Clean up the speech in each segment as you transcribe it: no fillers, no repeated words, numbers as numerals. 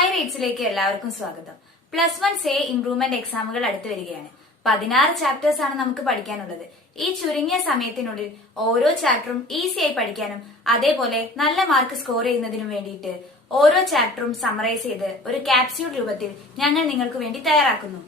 Hi റീഡ്സിലേക്ക് എല്ലാവർക്കും സ്വാഗതം. +1 say improvement എക്സാമുകൾ അടുത്ത് വരികയാണ്. 16 ചാപ്റ്റേഴ്സ് ആണ് നമുക്ക് പഠിക്കാനുള്ളത്. ഈ ചുരുങ്ങിയ സമയത്തിനുള്ളിൽ ഓരോ ചാപ്റ്ററും ഈസിയായി പഠിക്കാനും അതേപോലെ നല്ല മാർക്ക് സ്കോർ ചെയ്യുന്നതിനും വേണ്ടിയിട്ട് ഓരോ ചാപ്റ്ററും സമ്മറൈസ് ചെയ്ത് ഒരു ക്യാപ്സ്യൂൾ രൂപത്തിൽ ഞങ്ങൾ നിങ്ങൾക്ക് വേണ്ടി തയ്യാറാക്കുന്നു.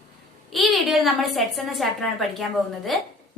ഈ വീഡിയോയിൽ നമ്മൾ സെറ്റ്സ് എന്ന ചാപ്റ്ററാണ് പഠിക്കാൻ പോകുന്നത്.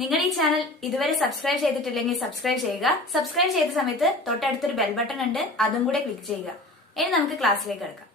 നിങ്ങൾ ഈ ചാനൽ ഇതുവരെ സബ്സ്ക്രൈബ് ചെയ്തിട്ടില്ലെങ്കിൽ സബ്സ്ക്രൈബ് ചെയ്യുക. സബ്സ്ക്രൈബ് ചെയ്ത സമയത്ത് തൊട്ടടുത്തൊരു ബെൽ ബട്ടൺ ഉണ്ട്, അതും കൂടെ ക്ലിക്ക് ചെയ്യുക. ഇനി നമുക്ക് ക്ലാസ്സിലേക്ക് കിടക്കാം.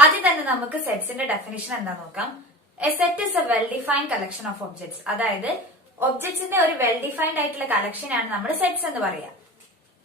ആദ്യം തന്നെ നമുക്ക് സെറ്റ്സിന്റെ ഡെഫിനിഷൻ എന്താ നോക്കാം. A set is A well defined collection of objects. അതായത് ഒബ്ജക്ട്സിന്റെ ഒരു വെൽ ഡിഫൈൻഡ് ആയിട്ടുള്ള കളക്ഷൻ ആണ് നമ്മൾ സെറ്റ്സ് എന്ന് പറയാം.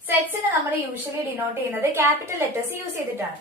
സെറ്റ്സിനെ നമ്മൾ യൂഷ്വലി ഡിനോട്ട് ചെയ്യുന്നത് ക്യാപിറ്റൽ ലെറ്റേഴ്സ് യൂസ് ചെയ്തിട്ടാണ്.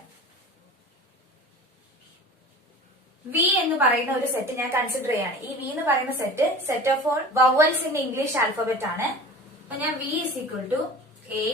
വി എന്ന് പറയുന്ന ഒരു സെറ്റ് ഞാൻ കൺസിഡർ ചെയ്യാണ്. ഈ വി എന്ന് പറയുന്ന set of all vowels in English alphabet ആണ്. അപ്പൊ ഞാൻ V is equal to A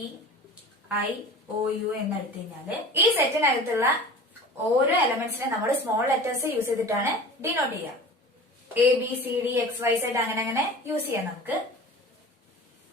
E I O U എന്ന് എടുത്തു കഴിഞ്ഞാല് ഈ സെറ്റിനകത്തുള്ള ഓരോ എലമെന്റ്സിനെ നമ്മൾ സ്മോൾ ലെറ്റേഴ്സ് യൂസ് ചെയ്തിട്ടാണ് ഡിനോട്ട് ചെയ്യുക. A B C D X Y Z അങ്ങനെ യൂസ് ചെയ്യാം. നമുക്ക്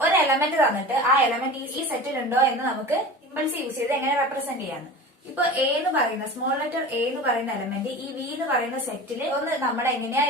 ഒരു എലമെന്റ് തന്നിട്ട് ആ എലമെന്റ് ഈ സെറ്റിൽ ഉണ്ടോ എന്ന് നമുക്ക് സിംബിൾസ് യൂസ് ചെയ്ത് എങ്ങനെ റെപ്രസെന്റ് ചെയ്യാന്ന്. ഇപ്പൊ എ എന്ന് പറയുന്ന സ്മോൾ ലെറ്റർ എ എന്ന് പറയുന്ന എലമെന്റ് ഈ വി എന്ന് പറയുന്ന സെറ്റില് ഒന്ന് നമ്മൾ എങ്ങനെയാ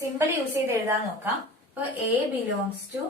സിമ്പിൾ യൂസ് ചെയ്ത് എഴുതാൻ നോക്കാം. ഇപ്പൊ എ ബിലോങ്സ് ടു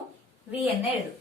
വി എന്ന് എഴുതും.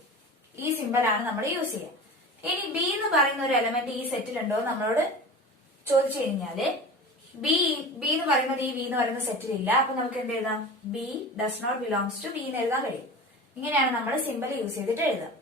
ഈ സിമ്പിൾ ആണ് നമ്മൾ യൂസ് ചെയ്യുക. ഇനി ബി എന്ന് പറയുന്ന ഒരു എലമെന്റ് ഈ സെറ്റിലുണ്ടോ നമ്മളോട് ചോദിച്ചു കഴിഞ്ഞാല് ബി എന്ന് പറയുന്നത് ഈ വി എന്ന് പറയുന്ന സെറ്റിലില്ല. അപ്പൊ നമുക്ക് എന്ത് എഴുതാം? B does not belongs to B എന്ന് എഴുതാൻ കഴിയും. ഇങ്ങനെയാണ് നമ്മൾ സിമ്പിൾ യൂസ് ചെയ്തിട്ട് എഴുതാം.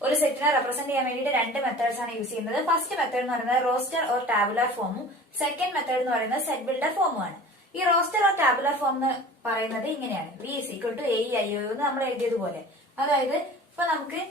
ഒരു സെറ്റിനെ റെപ്രസെന്റ് ചെയ്യാൻ വേണ്ടിയിട്ട് രണ്ട് മെത്തേഡ്സ് ആണ് യൂസ് ചെയ്യുന്നത്. ഫസ്റ്റ് മെത്തേഡ് എന്ന് പറയുന്നത് റോസ്റ്റർ ഓർ ടാബുലർ ഫോമും സെക്കൻഡ് മെത്തേഡ് എന്ന് പറയുന്നത് സെറ്റ് ബിൽഡർ ഫോമുമാണ്. ഈ റോസ്റ്റർ ഓർ ടാബുലർ ഫോം എന്ന് പറയുന്നത് ഇങ്ങനെയാണ്. V is equal to A I O എന്ന് നമ്മൾ എഴുതിയതുപോലെ. അതായത് ഇപ്പൊ നമുക്ക്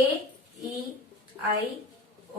A E I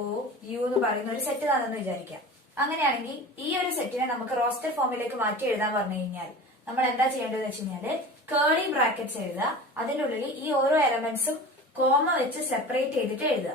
O U എന്ന് പറയുന്ന ഒരു സെറ്റ് താണെന്ന് വിചാരിക്കാം. അങ്ങനെയാണെങ്കിൽ ഈ ഒരു സെറ്റിനെ നമുക്ക് റോസ്റ്റർ ഫോമിലേക്ക് മാറ്റി എഴുതാൻ പറഞ്ഞു കഴിഞ്ഞാൽ നമ്മൾ എന്താ ചെയ്യേണ്ടതെന്ന് വെച്ച് കഴിഞ്ഞാല് കേർലി ബ്രാക്കറ്റ്സ് എഴുതുക. അതിനുള്ളിൽ ഈ ഓരോ എലമെന്റ്സും കോമ വെച്ച് സെപ്പറേറ്റ് ചെയ്തിട്ട് എഴുതുക.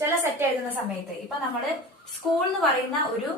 ചില സെറ്റ് എഴുതുന്ന സമയത്ത് ഇപ്പൊ നമ്മള് സ്കൂൾ എന്ന് പറയുന്ന ഒരു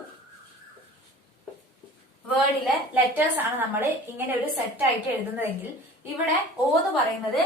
വേർഡിലെ ലെറ്റേഴ്സ് ആണ് നമ്മൾ ഇങ്ങനെ ഒരു സെറ്റ് ആയിട്ട് എഴുതുന്നതെങ്കിൽ ഇവിടെ ഓ എന്ന് പറയുന്നത്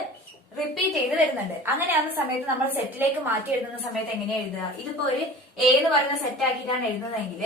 റിപ്പീറ്റ് ചെയ്ത് വരുന്നുണ്ട്. അങ്ങനെയാകുന്ന സമയത്ത് നമ്മൾ സെറ്റിലേക്ക് മാറ്റി എഴുതുന്ന സമയത്ത് എങ്ങനെയാ എഴുതുക? ഇതിപ്പോ ഒരു എ എന്ന് പറയുന്ന സെറ്റ് ആക്കിയിട്ടാണ് എഴുതുന്നതെങ്കിൽ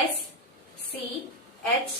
S C H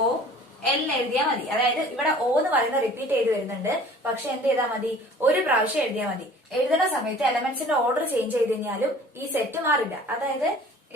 O L എഴുതിയാൽ മതി. അതായത് ഇവിടെ ഓ എന്ന് പറയുന്നത് റിപ്പീറ്റ് ചെയ്ത് വരുന്നുണ്ട്. പക്ഷെ എന്ത് ചെയ്താൽ മതി? ഒരു പ്രാവശ്യം എഴുതിയാൽ മതി. എഴുതുന്ന സമയത്ത് എലമെന്റ്സിന്റെ ഓർഡർ ചേഞ്ച് ചെയ്ത് കഴിഞ്ഞാലും ഈ സെറ്റ് മാറില്ല. അതായത്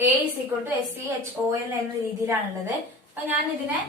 A is equal to S C H O L എന്ന രീതിയിലാണുള്ളത്. അപ്പൊ ഞാൻ ഇതിനെ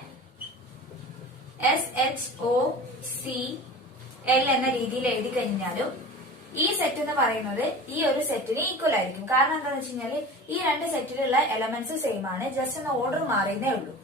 S H O C L എന്ന രീതിയിൽ എഴുതി കഴിഞ്ഞാലും ഈ സെറ്റ് എന്ന് പറയുന്നത് ഈ ഒരു സെറ്റിന് ഈക്വൽ ആയിരിക്കും. കാരണം എന്താണെന്ന് വെച്ച് കഴിഞ്ഞാല് ഈ രണ്ട് സെറ്റിലുള്ള എലമെന്റ്സ് സെയിം ആണ്. ജസ്റ്റ് ഒന്ന് ഓർഡർ മാറിയതേ ഉള്ളൂ.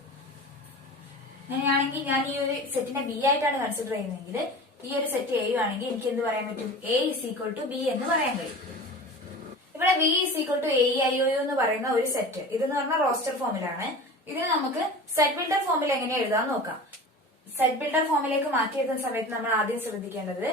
അങ്ങനെയാണെങ്കിൽ ഞാൻ ഈ ഒരു സെറ്റിനെ ബി ആയിട്ടാണ് കൺസിഡർ ചെയ്യുന്നതെങ്കിൽ ഈ ഒരു സെറ്റ് എ ആണെങ്കിൽ എനിക്ക് എന്ത് പറയാൻ പറ്റും? A is equal to B എന്ന് പറയാൻ കഴിയും. ഇവിടെ B is equal to A I O എന്ന് പറയുന്ന ഒരു സെറ്റ് ഇതെന്ന് പറഞ്ഞാൽ റോസ്റ്റർ ഫോമിലാണ്. ഇതിന് നമുക്ക് സെറ്റ് ബിൽഡർ ഫോമിൽ എങ്ങനെ എഴുതാൻ നോക്കാം. സെറ്റ് ബിൽഡർ ഫോമിലേക്ക് മാറ്റി എഴുതുന്ന സമയത്ത് നമ്മൾ ആദ്യം ശ്രദ്ധിക്കേണ്ടത്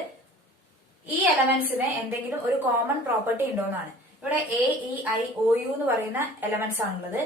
ഈ എലമെന്റ്സിന് എന്തെങ്കിലും ഒരു കോമൺ പ്രോപ്പർട്ടി ഉണ്ടോ എന്നാണ്. ഇവിടെ A E I O U എന്ന് പറയുന്ന എലമെന്റ്സ് ആണുള്ളത്.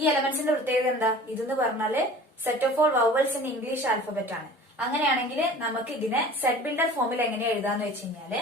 ഈ എലമെന്റ്സിന്റെ പ്രത്യേകത എന്താ? ഇതെന്ന് പറഞ്ഞാല് set of all vowels in English alphabet ആണ്. അങ്ങനെയാണെങ്കിൽ നമുക്ക് ഇതിനെ സെറ്റ് ബിൽഡർ ഫോമിൽ എങ്ങനെ എഴുതാന്ന് വെച്ച് കഴിഞ്ഞാല്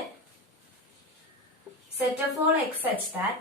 set of all x such that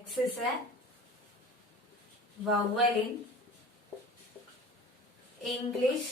x is A vowel in English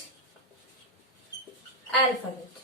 alphabet.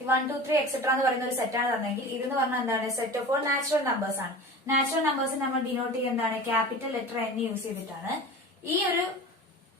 1 2 3 etcetera എന്ന് പറയുന്ന ഒരു സെറ്റ് ആണ് പറഞ്ഞെങ്കിൽ ഇതെന്ന് പറഞ്ഞാൽ എന്താണ്? Set of all natural numbers ആണ്. നാച്ചുറൽ നമ്പേഴ്സ് നമ്മൾ ഡിനോട്ട് ചെയ്യുന്നത് എന്താണ്? ക്യാപിറ്റൽ ലെറ്റർ എൻ യൂസ് ചെയ്തിട്ടാണ്. ഈ ഒരു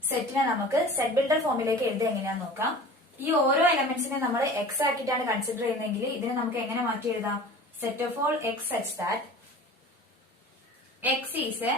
സെറ്റിനെ നമുക്ക് സെറ്റ് ബിൽഡർ ഫോമിലേക്ക് എഴുതുക എങ്ങനെയാന്ന് നോക്കാം. ഈ ഓരോ എലമെന്റ്സിനെ നമ്മൾ എക്സ് ആക്കിയിട്ടാണ് കൺസിഡർ ചെയ്യുന്നതെങ്കിൽ ഇതിനെ നമുക്ക് എങ്ങനെ മാറ്റി എഴുതാം? Set of all x such that x is a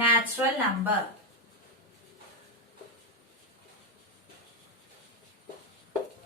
natural number.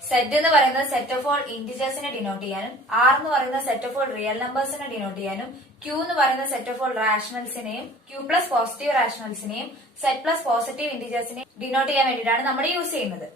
Set എന്ന് പറയുന്നത് സെറ്റ് ഓഫ് ഓൾ ഇന്റിജേഴ്സിനെ ഡിനോട്ട് ചെയ്യാനും ആർ എന്ന് പറയുന്ന സെറ്റ് ഓഫ് ഓൾ റിയൽ നമ്പേഴ്സിനെ ഡിനോട്ട് ചെയ്യാനും ക്യൂ എന്ന് പറയുന്ന സെറ്റ് ഓഫ് ഓൾ റാഷണൽസിനെയും ക്യൂ പ്ലസ് പോസിറ്റീവ് റാഷണൽസിനെയും സെറ്റ് പ്ലസ് പോസിറ്റീവ് ഇന്റിജേഴ്സിനെയും ഡിനോട്ട് ചെയ്യാൻ വേണ്ടിയിട്ടാണ് നമ്മൾ യൂസ് ചെയ്യുന്നത്.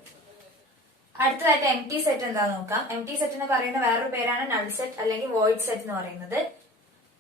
അടുത്തതായിട്ട് എം ടി സെറ്റ് എന്താന്ന് നോക്കാം. എം ടി സെറ്റ് എന്ന് പറയുന്ന വേറൊരു പേരാണ് നൾ സെറ്റ് അല്ലെങ്കിൽ വോയിഡ് സെറ്റ് എന്ന് പറയുന്നത്.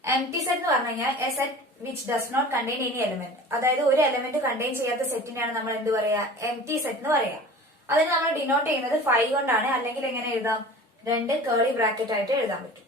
എം ടി സെറ്റ് എന്ന് പറഞ്ഞു കഴിഞ്ഞാൽ a set which does not contain any element. അതായത് ഒരു എലമെന്റ് കണ്ടെയ്ൻ ചെയ്യാത്ത സെറ്റിനെയാണ് നമ്മൾ എന്ത് പറയാ? എം ടി സെറ്റ് എന്ന് പറയാ. അതിന് നമ്മൾ ഡിനോട്ട് ചെയ്യുന്നത് 5 കൊണ്ടാണ്, അല്ലെങ്കിൽ എങ്ങനെ എഴുതാം, 2 കേർലി ബ്രാക്കറ്റ് ആയിട്ട് എഴുതാൻ പറ്റും.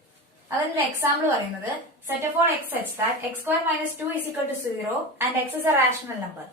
അതിന്റെ എക്സാമ്പിൾ പറയുന്നത് set of all x such that x square minus 2 is equal to 0 and x is a rational number.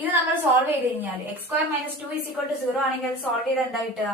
ഇത് നമ്മൾ സോൾവ് ചെയ്ത് കഴിഞ്ഞാൽ x square minus 2 is equal to 0 ആണെങ്കിൽ അത് സോൾവ് ചെയ്ത് എന്താ കിട്ടുക,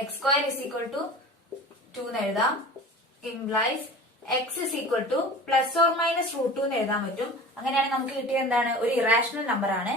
x square is equal to 2 എന്ന് എഴുതാം. Implies x is equal to plus or minus root 2 എന്ന് എഴുതാൻ പറ്റും. അങ്ങനെയാണെങ്കിൽ നമുക്ക് കിട്ടിയത് എന്താണ്, ഒരു ഇറാഷണൽ നമ്പർ ആണ്.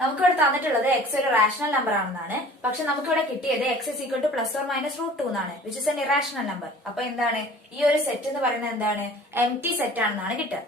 നമുക്കിവിടെ തന്നിട്ടുള്ളത് എക്സ് ഒരു റാഷണൽ നമ്പർ ആണെന്നാണ്, പക്ഷെ നമുക്കിവിടെ കിട്ടിയത് x is equal to plus or minus root 2 എന്നാണ്, which is an irrational number. അപ്പൊ എന്താണ് ഈ ഒരു സെറ്റ് എന്ന് പറയുന്നത്, എന്താണ്, എംപ്റ്റി സെറ്റ് ആണെന്നാണ് കിട്ടുക.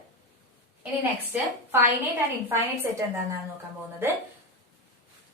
ഇനി next finite and infinite set എന്താണെന്നാണ് നോക്കാൻ പോകുന്നത്.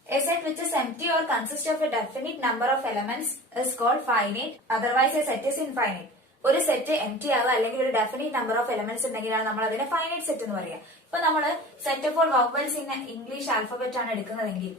A set which is empty or consists of a definite number of elements is called finite. Otherwise, a set is infinite. ഒരു സെറ്റ് എംപ്റ്റി ആവുക അല്ലെങ്കിൽ ഒരു ഡെഫിനിറ്റ് നമ്പർ ഓഫ് എലമെന്റ്സ് ഉണ്ടെങ്കിലാണ് നമ്മൾ അതിനെ finite set എന്ന് പറയുക. ഇപ്പൊ നമ്മൾ set of all vowels in English alphabet ആണ് എടുക്കുന്നതെങ്കിൽ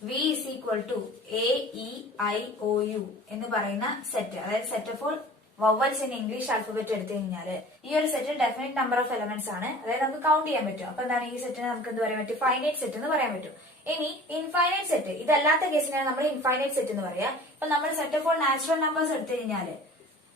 V is equal to A, E, I, O, U എന്ന് പറയുന്ന സെറ്റ്, അതായത് set of all vowels in English alphabet എടുത്തു കഴിഞ്ഞാൽ ഈ ഒരു set definite number of elements ആണ്, അതായത് നമുക്ക് കൗണ്ട് ചെയ്യാൻ പറ്റും. അപ്പൊ എന്താണ് ഈ സെറ്റിനെ നമുക്ക് എന്ത് പറയാൻ പറ്റും, ഫൈനൈറ്റ് സെറ്റ് എന്ന് പറയാൻ പറ്റും. ഇനി ഇൻഫൈനൈറ്റ് സെറ്റ്, ഇതല്ലാത്ത കേസിനാണ് നമ്മൾ ഇൻഫൈനൈറ്റ് സെറ്റ് എന്ന് പറയാ. ഇപ്പൊ നമ്മൾ set of all natural numbers എടുത്തു കഴിഞ്ഞാല്,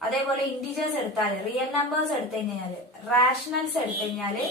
അതേപോലെ ഇന്റിജേഴ്സ് എടുത്താല്, റിയൽ നമ്പേഴ്സ് എടുത്തു കഴിഞ്ഞാല്, റാഷണൽസ് എടുത്തു കഴിഞ്ഞാല്,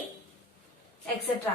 എക്സെട്ര,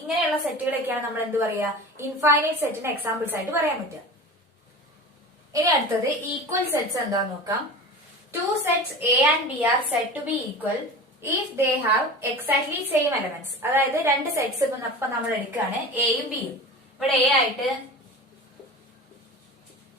ഇങ്ങനെയുള്ള സെറ്റുകളൊക്കെയാണ് നമ്മൾ എന്ത് പറയാ, ഇൻഫൈനൈറ്റ് സെറ്റിന് എക്സാമ്പിൾസ് ആയിട്ട് പറയാൻ പറ്റുക. ഇനി അടുത്തത് ഈക്വൽ സെറ്റ്സ് എന്താന്ന് നോക്കാം. Two sets A and B are said to be equal if they have exactly same elements. അതായത് രണ്ട് സെറ്റ്സ് ഇപ്പൊ നമ്മൾ എടുക്കുകയാണ്, എയും ബിയും. ഇവിടെ എ ആയിട്ട്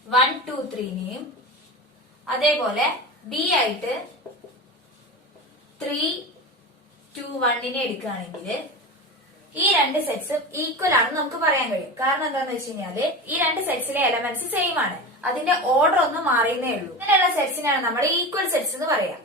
1, 2, 3നെയും അതേപോലെ ബി ആയിട്ട് 3, 2, 1നെ എടുക്കുകയാണെങ്കിൽ ഈ രണ്ട് സെറ്റ്സും ഈക്വൽ ആണെന്ന് നമുക്ക് പറയാൻ കഴിയും. കാരണം എന്താന്ന് വെച്ച് കഴിഞ്ഞാല് ഈ രണ്ട് സെറ്റ്സിലെ എലമെന്റ്സ് സെയിം ആണ്, അതിന്റെ ഓർഡർ ഒന്ന് മാറിയെന്നേ ഉള്ളൂ. അങ്ങനെയുള്ള സെറ്റ്സിനാണ് നമ്മൾ ഈക്വൽ സെറ്റ്സ് എന്ന് പറയാം.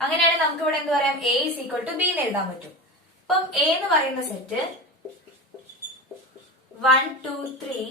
അങ്ങനെയാണെങ്കിൽ നമുക്ക് ഇവിടെ എന്ത് പറയാം, A is equal to B എന്ന് എഴുതാൻ പറ്റും. അപ്പം എ എന്ന് പറയുന്ന സെറ്റ് 1, 2, 3,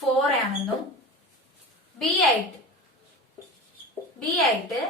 4 ആണെന്നും ബി ആയിട്ട്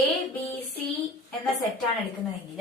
എ, ബി, സി എന്ന സെറ്റാണ് എടുക്കുന്നതെങ്കിൽ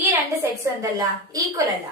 ഈ രണ്ട് സെറ്റ്സും എന്തല്ല, ഈക്വൽ അല്ല.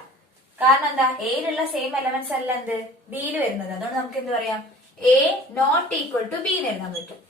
കാരണം എന്താ, എയിലുള്ള സെയിം എലമെന്റ്സ് അല്ല എന്ത് ബിയിൽ വരുന്നത്. അതുകൊണ്ട് നമുക്ക് എന്ത് പറയാം, A not equal to B എന്ന് എഴുതാൻ പറ്റും.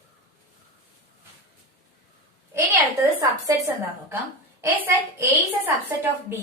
ഇനി അടുത്തത് സബ്സെറ്റ്സ് എന്താന്ന് നോക്കാം. A set A is a subset of B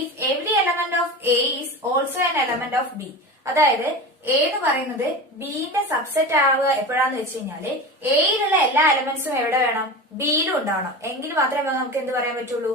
if every element of A is also an element of B. അതായത് എ എന്ന് പറയുന്നത് ബിന്റെ സബ്സെറ്റ് ആവുക എപ്പോഴാന്ന് വെച്ച് കഴിഞ്ഞാല് എയിലുള്ള എല്ലാ എലമെന്റ്സും എവിടെ വേണം, ബിയിലും ഉണ്ടാവണം. എങ്കിൽ മാത്രമേ നമുക്ക് എന്ത് പറയാൻ പറ്റുള്ളൂ,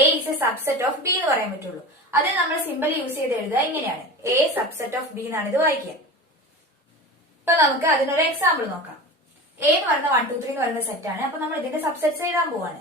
A is a subset of B എന്ന് പറയാൻ പറ്റുള്ളൂ. അത് നമ്മൾ സിമ്പിൾ യൂസ് ചെയ്ത് എഴുതുക ഇങ്ങനെയാണ്, എ സബ്സെറ്റ് ഓഫ് ബി എന്നാണ് ഇത് വായിക്കുക. ഇപ്പൊ നമുക്ക് അതിനൊരു എക്സാമ്പിൾ നോക്കാം. എ എന്ന് പറയുന്ന 1, 2, 3 എന്ന് പറയുന്ന സെറ്റ് ആണ്. അപ്പൊ നമ്മൾ ഇതിന്റെ സബ്സെറ്റ്സ് എഴുതാൻ പോവാണ്.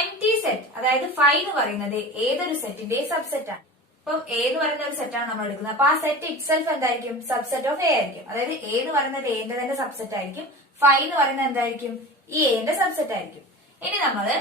എംപ്റ്റി സെറ്റ്, അതായത് 5 എന്ന് പറയുന്നത് ഏതൊരു സെറ്റിന്റെ സബ്സെറ്റ് ആണ്. ഇപ്പം എ എന്ന് പറയുന്ന ഒരു സെറ്റാണ് നമ്മൾ എടുക്കുന്നത്. അപ്പൊ ആ സെറ്റ് ഇറ്റ്സെൽഫ് എന്തായിരിക്കും, സബ്സെറ്റ് ഓഫ് എ ആയിരിക്കും. അതായത് എ എന്ന് പറയുന്നത് എന്റെ തന്നെ സബ്സെറ്റ് ആയിരിക്കും. 5 എന്ന് പറയുന്നത് എന്തായിരിക്കും, ഈ എന്റെ സബ്സെറ്റ് ആയിരിക്കും. ഇനി നമ്മള്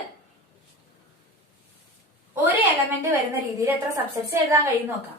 ഒരു എലമെന്റ് വരുന്ന രീതിയിൽ എത്ര സബ്സെറ്റ്സ് എഴുതാൻ കഴിയും നോക്കാം.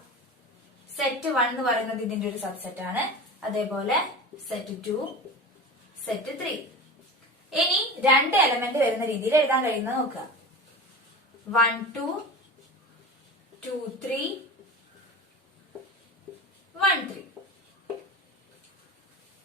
സെറ്റ് 1 എന്ന് പറയുന്നത് ഇതിന്റെ ഒരു സബ്സെറ്റ് ആണ്. അതേപോലെ സെറ്റ് 2, സെറ്റ് 3. ഇനി രണ്ട് എലമെന്റ് വരുന്ന രീതിയിൽ എഴുതാൻ കഴിയുന്നത് നോക്കുക. 1, 2, 2, 3, 1, 3.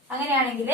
അങ്ങനെയാണെങ്കിൽ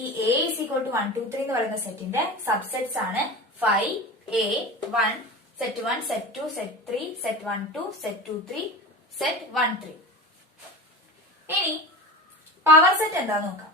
ഈ എ is equal to 1, 2, 3 എന്ന് പറയുന്ന സെറ്റിന്റെ സബ്സെറ്റ്സ് ആണ് 5, A, 1, set 1, set 2, set 3, set 1, 2, set 2, 3, set 1, 3. ഇനി പവർ സെറ്റ് എന്താന്ന് നോക്കാം.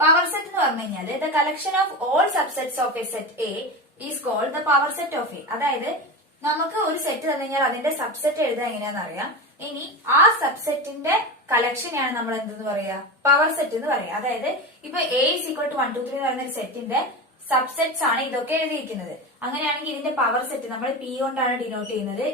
പവർ സെറ്റ് എന്ന് പറഞ്ഞു കഴിഞ്ഞാല് the collection of all subsets of a set A is called the power set of A. അതായത് നമുക്ക് ഒരു സെറ്റ് തന്നു കഴിഞ്ഞാൽ അതിന്റെ സബ്സെറ്റ് എഴുതാൻ എങ്ങനെയാന്ന് അറിയാം. ഇനി ആ സബ്സെറ്റിന്റെ കളക്ഷനെയാണ് നമ്മൾ എന്തെന്ന് പറയാ, പവർ സെറ്റ് എന്ന് പറയാം. അതായത് ഇപ്പൊ എ is equal to 1, 2, 3 എന്ന് പറയുന്ന ഒരു സെറ്റിന്റെ സബ്സെറ്റ്സ് ആണ് ഇതൊക്കെ എഴുതിയിരിക്കുന്നത്. അങ്ങനെയാണെങ്കിൽ ഇതിന്റെ പവർ സെറ്റ് നമ്മൾ പി കൊണ്ടാണ് ഡിനോട്ട് ചെയ്യുന്നത്.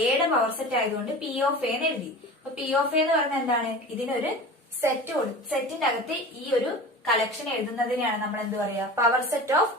എയുടെ പവർ സെറ്റ് ആയതുകൊണ്ട് പി ഓഫ് എ എന്ന് എഴുതി. അപ്പൊ പി ഓഫ് എ എന്ന് പറയുന്നത് എന്താണ്, ഇതിനൊരു സെറ്റിന്റെ അകത്ത് ഈ ഒരു കളക്ഷൻ എഴുതുന്നതിനെയാണ് നമ്മൾ എന്ത് പറയാ, പവർ സെറ്റ് ഓഫ്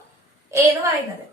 എ എന്ന് പറയുന്നത്.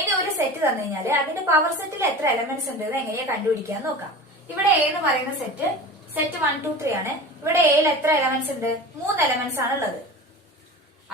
ഇനി ഒരു സെറ്റ് തന്നു കഴിഞ്ഞാല് അതിന്റെ പവർ സെറ്റിൽ എത്ര എലമെന്റ്സ് ഉണ്ട് എങ്ങനെയാ കണ്ടുപിടിക്കാൻ നോക്കാം. ഇവിടെ എ എന്ന് പറയുന്ന സെറ്റ് 1, 2, 3 ആണ്. ഇവിടെ എയിൽ എത്ര എലമെന്റ്സ് ഉണ്ട്, 3 എലമെന്റ്സ് ആണ് ഉള്ളത്.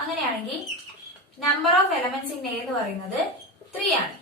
അങ്ങനെയാണെങ്കിൽ number of elements in A എന്ന് പറയുന്നത് 3 ആണ്.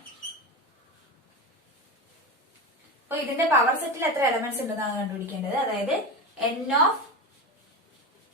അപ്പൊ ഇതിന്റെ പവർ സെറ്റിൽ എത്ര എലമെന്റ്സ് ഉണ്ടെന്നാണ് കണ്ടുപിടിക്കേണ്ടത്. അതായത് N of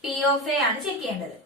P of A ആണ് ചെക്ക് ചെയ്യേണ്ടത്.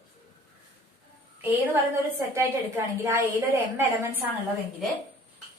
എ എന്ന് പറയുന്ന ഒരു സെറ്റ് ആയിട്ട് എടുക്കുകയാണെങ്കിൽ ആ എയിൽ ഒരു എം എലമെന്റ്സ് ആണ് ഉള്ളതെങ്കിൽ,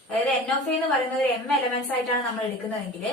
അതായത് എൻ ഓഫ് എ എന്ന് പറയുന്ന ഒരു എം എലമെന്റ്സ് ആയിട്ടാണ് നമ്മൾ എടുക്കുന്നതെങ്കിൽ,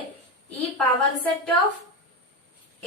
ഈ പവർ സെറ്റ് ഓഫ്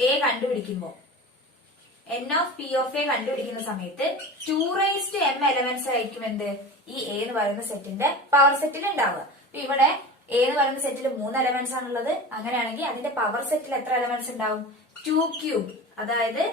എ കണ്ടുപിടിക്കുമ്പോൾ N of P of A കണ്ടുപിടിക്കുന്ന സമയത്ത് 2m എലമെന്റ്സ് ആയിരിക്കും എന്ത് ഈ എ എന്ന് പറയുന്ന സെറ്റിന്റെ പവർ സെറ്റിൽ ഉണ്ടാവുക. അപ്പൊ ഇവിടെ എ എന്ന് പറയുന്ന സെറ്റിൽ 3 എലമെന്റ്സ് ആണുള്ളത്. അങ്ങനെയാണെങ്കിൽ അതിന്റെ പവർ സെറ്റിൽ എത്ര എലമെന്റ്സ് ഉണ്ടാവും? 2³ അതായത്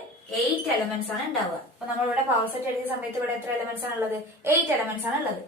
8 എലമെന്റ്സ് ആണ് ഉണ്ടാവുക. അപ്പൊ നമ്മൾ ഇവിടെ പവർ സെറ്റ് എഴുതിയ സമയത്ത് ഇവിടെ എത്ര എലമെന്റ്സ് ആണ് ഉള്ളത്? 8 എലമെന്റ്സ് ആണ് ഉള്ളത്.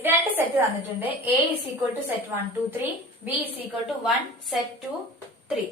രണ്ട് സെറ്റ് തന്നിട്ടുണ്ട്. A is equal to set 1 2 3, B is equal to 1 set 2 3.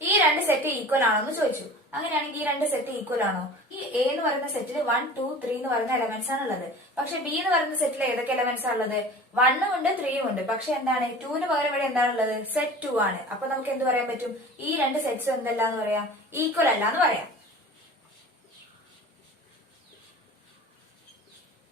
ഈ രണ്ട് സെറ്റ് ഈക്വൽ ആണോ എന്ന് ചോദിച്ചു. അങ്ങനെയാണെങ്കിൽ ഈ രണ്ട് സെറ്റ് ഈക്വൽ ആണോ? ഈ എ എന്ന് പറയുന്ന സെറ്റിൽ 1 2 3 എന്ന് പറയുന്ന എലമെന്റ്സ് ആണ് ഉള്ളത്. പക്ഷെ ബി എന്ന് പറയുന്ന സെറ്റിൽ ഏതൊക്കെ എലമെന്റ്സ് ആണ് ഉള്ളത്? 1 ഉണ്ട് 3 ഉണ്ട്. പക്ഷെ എന്താണ് 2ന് പകരം ഇവിടെ എന്താണ് ഉള്ളത്? സെറ്റ് 2 ആണ്. അപ്പൊ നമുക്ക് എന്ത് പറയാൻ പറ്റും? ഈ രണ്ട് സെറ്റ്സും എന്തല്ല എന്ന് പറയാം? ഈക്വൽ അല്ല എന്ന് പറയാം.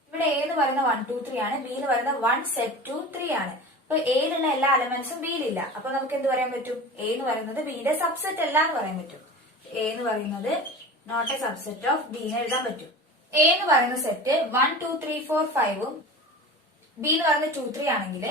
ഇവിടെ എ എന്ന് പറയുന്ന 1 2 3 ആണ്, ബി എന്ന് പറയുന്ന 1 സെറ്റ് 2 3 ആണ്. അപ്പൊ എയിലുള്ള എല്ലാ എലമെന്റ്സും ബിയിലില്ല. അപ്പൊ നമുക്ക് എന്ത് പറയാൻ പറ്റും? എ എന്ന് പറയുന്നത് ബിയുടെ സബ്സെറ്റ് അല്ല എന്ന് പറയാൻ പറ്റും. എ എന്ന് പറയുന്നത് not a subset of B എന്ന് എഴുതാൻ പറ്റും. എ എന്ന് പറയുന്ന സെറ്റ് 1 2 3 4 5 ഉം ബി എന്ന് പറയുന്നത് 2 3 ആണെങ്കിൽ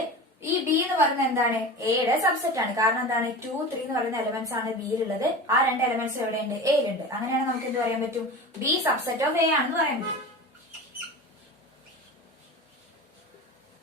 ഈ ബി എന്ന് പറയുന്നത് എന്താണ്? എയുടെ സബ്സെറ്റ് ആണ്. കാരണം എന്താണ്? 2 3 എന്ന് പറയുന്ന എലമെന്റ്സ് ആണ് ബിയിലുള്ളത്. ആ രണ്ട് എലമെന്റ്സ് എവിടെയുണ്ട്? എയിലുണ്ട്. അങ്ങനെയാണെങ്കിൽ നമുക്ക് എന്ത് പറയാൻ പറ്റും? ബി സബ്സെറ്റ് ഓഫ് എ ആണെന്ന് പറയാൻ പറ്റും.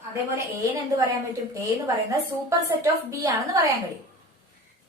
അതേപോലെ എന് എന്ത് പറയാൻ പറ്റും? എ എന്ന് പറയുന്നത് സൂപ്പർ സെറ്റ് ഓഫ് ബി ആണെന്ന് പറയാൻ കഴിയും.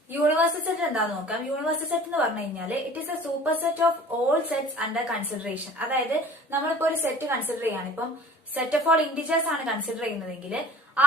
യൂണിവേഴ്സൽ സെറ്റ് എന്താന്ന് നോക്കാം. യൂണിവേഴ്സൽ സെറ്റ് എന്ന് പറഞ്ഞു കഴിഞ്ഞാൽ it is A super set of all sets under consideration. അതായത് നമ്മളിപ്പോ ഒരു സെറ്റ് കൺസിഡർ ചെയ്യാണ്. ഇപ്പം സെറ്റ് ഓഫ് ഓൾ ഇന്റിജേഴ്സ് ആണ് കൺസിഡർ ചെയ്യുന്നതെങ്കിൽ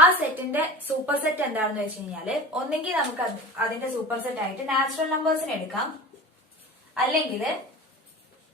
ആ സെറ്റിന്റെ സൂപ്പർ സെറ്റ് എന്താണെന്ന് വെച്ച് കഴിഞ്ഞാല് ഒന്നെങ്കിൽ നമുക്ക് അതിന്റെ സൂപ്പർ സെറ്റ് ആയിട്ട് നാച്ചുറൽ നമ്പേഴ്സിനെ എടുക്കാം, അല്ലെങ്കിൽ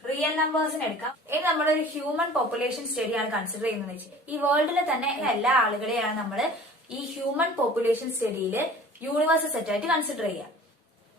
റിയൽ നമ്പേഴ്സിന് എടുക്കാം. ഇനി നമ്മളൊരു ഹ്യൂമൻ പോപ്പുലേഷൻ സ്റ്റഡിയാണ് കൺസിഡർ ചെയ്യുന്നത് വെച്ചാൽ ഈ വേൾഡിലെ തന്നെ എല്ലാ ആളുകളെയാണ് നമ്മൾ ഈ ഹ്യൂമൻ പോപ്പുലേഷൻ സ്റ്റഡിയിൽ യൂണിവേഴ്സൽ സെറ്റ് ആയിട്ട് കൺസിഡർ ചെയ്യുക.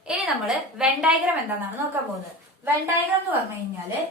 ഇനി നമ്മൾ വെൻ ഡയഗ്രാം എന്താണെന്നാണ് നോക്കാൻ പോകുന്നത്. വെൻ ഡയഗ്രാം എന്ന് പറഞ്ഞു കഴിഞ്ഞാല്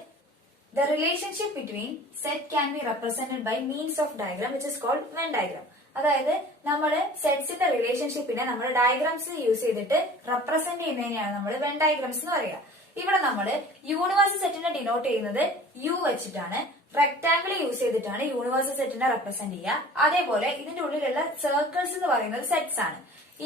the relationship between set can be represented by means of diagram which is called Venn diagram. അതായത് നമ്മൾ സെറ്റ്സിന്റെ റിലേഷൻഷിപ്പിനെ നമ്മൾ ഡയഗ്രാംസ് യൂസ് ചെയ്തിട്ട് റെപ്രസെന്റ് ചെയ്യുന്നതിനെയാണ് നമ്മൾ വെൻ ഡയഗ്രാംസ് എന്ന് പറയുക. ഇവിടെ നമ്മൾ യൂണിവേഴ്സൽ സെറ്റിനെ ഡിനോട്ട് ചെയ്യുന്നത് യു വെച്ചിട്ടാണ്. റെക്ടാംഗിൾ യൂസ് ചെയ്തിട്ടാണ് യൂണിവേഴ്സൽ സെറ്റിനെ റെപ്രസെന്റ് ചെയ്യുക. അതേപോലെ ഇതിന്റെ ഉള്ളിലുള്ള സർക്കിൾസ് എന്ന് പറയുന്നത് സെറ്റ്സ് ആണ്.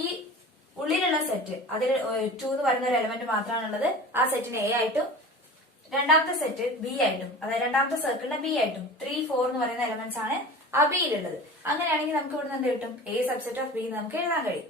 ഈ ഉള്ളിലുള്ള സെറ്റ് അതിൽ 2 എന്ന് പറയുന്ന ഒരു എലമെന്റ് മാത്രമാണുള്ളത്. ആ സെറ്റിന് എ ആയിട്ടും രണ്ടാമത്തെ സെറ്റ് ബി ആയിട്ടും, അതായത് രണ്ടാമത്തെ സർക്കിളിന് ബി ആയിട്ടും 3 4 എന്ന് പറയുന്ന എലമെന്റ്സ് ആണ് ആ ബിയിലുള്ളത്. അങ്ങനെയാണെങ്കിൽ നമുക്ക് ഇവിടുന്ന് എന്ത് കിട്ടും? എ സബ്സെറ്റ് ഓഫ് ബി നമുക്ക് എഴുതാൻ കഴിയും.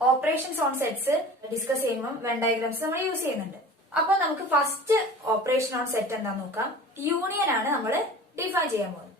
ഓപ്പറേഷൻസ് ഓൺ സെറ്റ്സ് ഡിസ്കസ് ചെയ്യുമ്പോൾ വെൻ ഡയഗ്രാംസ് നമ്മൾ യൂസ് ചെയ്യുന്നുണ്ട്. അപ്പൊ നമുക്ക് ഫസ്റ്റ് ഓപ്പറേഷൻ ഓൺ സെറ്റ് എന്താന്ന് നോക്കാം. യൂണിയൻ ആണ് നമ്മൾ ഡിഫൈൻ ചെയ്യാൻ പോകുന്നത്.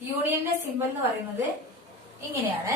യൂണിയന്റെ സിമ്പിൾ എന്ന് പറയുന്നത് ഇങ്ങനെയാണ്.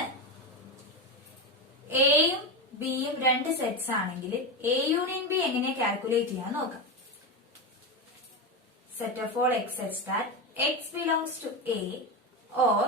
എയും ബിയും രണ്ട് സെറ്റ്സ് ആണെങ്കിൽ എ യൂണിയൻ ബി എങ്ങനെ കാൽക്കുലേറ്റ് ചെയ്യാൻ നോക്കാം. Set of all x such that x belongs to A or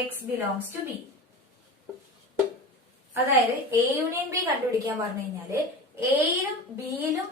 x belongs to B. അതായത് എ യൂണിയൻ ബി കണ്ടുപിടിക്കാൻ പറഞ്ഞു കഴിഞ്ഞാല് എയിലും ബിയിലും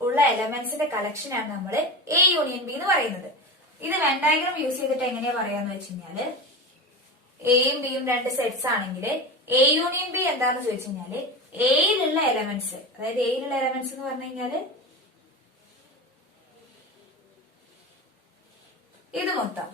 ഉള്ള എലമെന്റ്സിന്റെ കളക്ഷനാണ് നമ്മൾ എ യൂണിയൻ ബി എന്ന് പറയുന്നത്. ഇത് വെൻ ഡയഗ്രാം യൂസ് ചെയ്തിട്ട് എങ്ങനെയാ പറയാന്ന് വെച്ച് കഴിഞ്ഞാല് എയും ബിയും രണ്ട് സെറ്റ്സ് ആണെങ്കിൽ എ യൂണിയൻ ബി എന്താന്ന് ചോദിച്ചു കഴിഞ്ഞാല് എയിലുള്ള എലമെന്റ്സ്, അതായത് എയിലുള്ള എലമെന്റ്സ് എന്ന് പറഞ്ഞു കഴിഞ്ഞാല് ഇത് മൊത്തം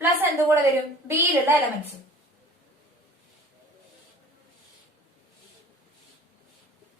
പ്ലസ് എന്തും കൂടെ വരും? ബിയിലുള്ള എലമെന്റ്സും.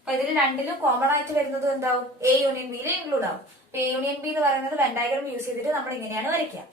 അപ്പൊ ഇതിൽ രണ്ടിലും കോമൺ ആയിട്ട് വരുന്നത് എന്താവും? എ യൂണിയൻ ബിയിൽ ഇൻക്ലൂഡ് ആവും. എ യൂണിയൻ ബി എന്ന് പറയുന്നത് വെൻ ഡയഗ്രാം യൂസ് ചെയ്തിട്ട് നമ്മൾ ഇങ്ങനെയാണ് വരയ്ക്കുക.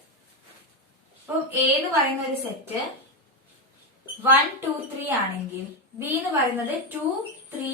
അപ്പം എ എന്ന് പറയുന്ന ഒരു സെറ്റ് 1 2 3 ആണെങ്കിൽ ബി എന്ന് പറയുന്നത് 2 3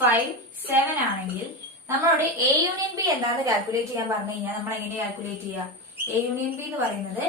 5 7 ആണെങ്കിൽ നമ്മളോട് എ യൂണിയൻ ബി എന്താണെന്ന് കാൽക്കുലേറ്റ് ചെയ്യാൻ പറഞ്ഞു കഴിഞ്ഞാൽ നമ്മൾ എങ്ങനെ കാൽക്കുലേറ്റ് ചെയ്യുക? എ യൂണിയൻ ബി എന്ന് പറയുന്നത്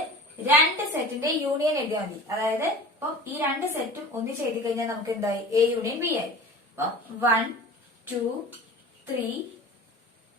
രണ്ട് സെറ്റിന്റെ യൂണിയൻ എഴുതിയാൽ മതി. അതായത് ഇപ്പം ഈ രണ്ട് സെറ്റും ഒന്നിച്ച് എഴുതി കഴിഞ്ഞാൽ നമുക്ക് എന്തായി? എ യൂണിയൻ ബി ആയി. അപ്പൊ 1 2 3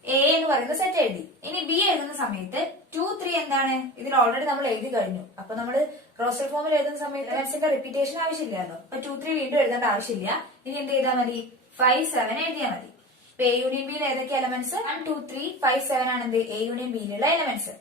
എ എന്ന് പറയുന്ന സെറ്റ് എഴുതി. ഇനി ബി എഴുതുന്ന സമയത്ത് 2 3 എന്താണ്? ഇതിൽ ഓൾറെഡി നമ്മൾ എഴുതി കഴിഞ്ഞു. അപ്പൊ നമ്മൾ റോസ്റ്റർ ഫോമിൽ എഴുതുന്ന സമയത്ത് എലമെന്റ്സിന്റെ റിപ്പീറ്റേഷൻ ആവശ്യമില്ലല്ലോ. അപ്പൊ 2 3 വീണ്ടും എഴുതേണ്ട ആവശ്യമില്ല. ഇനി എന്ത് ചെയ്താൽ മതി? 5 7 എഴുതിയാൽ മതി. ഇപ്പൊ എ യൂണിയൻ ബിയിൽ ഏതൊക്കെ എലമെന്റ്സ്? 1 2 3 5 7 ആണ് എന്ത്? എ യൂണിയൻ ബിയിലുള്ള എലമെന്റ്സ്.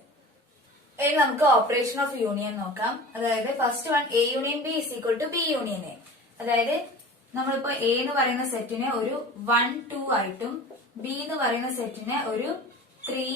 ഇനി നമുക്ക് ഓപ്പറേഷൻ ഓഫ് യൂണിയൻ നോക്കാം. അതായത് first one A union B is equal to B union A. അതായത് നമ്മളിപ്പോ എ എന്ന് പറയുന്ന സെറ്റിനെ ഒരു 1 2 ആയിട്ടും ബി എന്ന് പറയുന്ന സെറ്റിനെ ഒരു 3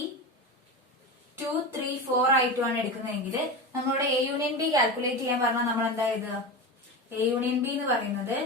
2 3 4 ആയിട്ടുമാണ് എടുക്കുന്നതെങ്കിൽ നമ്മളുടെ എ യൂണിയൻ ബി കാൽക്കുലേറ്റ് ചെയ്യാൻ പറഞ്ഞാൽ നമ്മൾ എന്താ എഴുതുക? എ യൂണിയൻ ബി എന്ന് പറയുന്നത്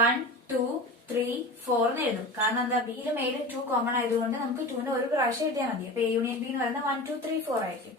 1 2 3 4 എന്ന് എഴുതും. കാരണം എന്താ, ബിയിലും എയിലും 2 കോമൺ ആയതുകൊണ്ട് നമുക്ക് 2ന് ഒരു പ്രാവശ്യം എഴുതിയാൽ മതി. അപ്പൊ എ യൂണിയൻ ബി എന്ന് പറയുന്നത് 1 2 3 4 ആയിരിക്കും.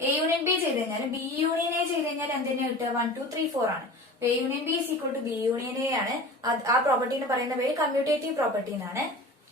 എ യൂണിയൻ ബി ചെയ്ത് കഴിഞ്ഞാൽ ബി യൂണിയൻ എ ചെയ്ത് കഴിഞ്ഞാൽ എന്തിനാ കിട്ടുക? 1 2 3 4 ആണ്. A union B is equal to B union A ആണ്. ആ പ്രോപ്പർട്ടിന്ന് പറയുന്ന പേര് കമ്മ്യൂട്ടേറ്റീവ് പ്രോപ്പർട്ടി എന്നാണ്.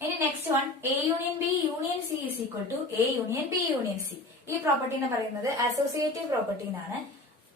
ഇനി next one, A union B union C is equal to A union B union C. ഈ പ്രോപ്പർട്ടിന്ന് പറയുന്നത് അസോസിയേറ്റീവ് പ്രോപ്പർട്ടി എന്നാണ്.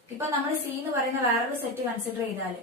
ഇപ്പൊ നമ്മൾ സി എന്ന് പറയുന്ന വേറൊരു സെറ്റ് കൺസിഡർ ചെയ്താല്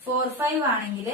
4 5 ആണെങ്കിൽ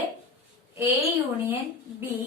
A union B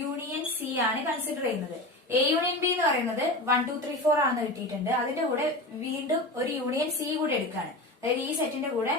union C ആണ് കൺസിഡർ ചെയ്യുന്നത്. എ യൂണിയൻ ബി എന്ന് പറയുന്നത് 1 2 3 4 ആണെന്ന് കിട്ടിയിട്ടുണ്ട്. അതിന്റെ കൂടെ വീണ്ടും ഒരു യൂണിയൻ സി കൂടെ എടുക്കാണ്. അതായത് ഈ സെറ്റിന്റെ കൂടെ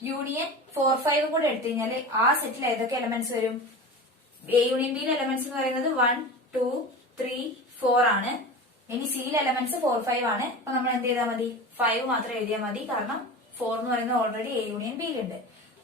യൂണിയൻ 4 5 കൂടെ എടുത്തു കഴിഞ്ഞാൽ ആ സെറ്റിൽ ഏതൊക്കെ എലമെന്റ്സ് വരും? എ യൂണിയൻ ബിയിലെ എലമെന്റ്സ് എന്ന് പറയുന്നത് 1 2 3 4 ആണ്. ഇനി സിയിലെ എലമെന്റ്സ് 4 5 ആണ്. അപ്പൊ നമ്മൾ എന്ത് ചെയ്താൽ മതി? 5 മാത്രം എഴുതിയാൽ മതി. കാരണം 4 എന്ന് പറയുന്നത് ഓൾറെഡി എ യൂണിയൻ ബി ഉണ്ട്.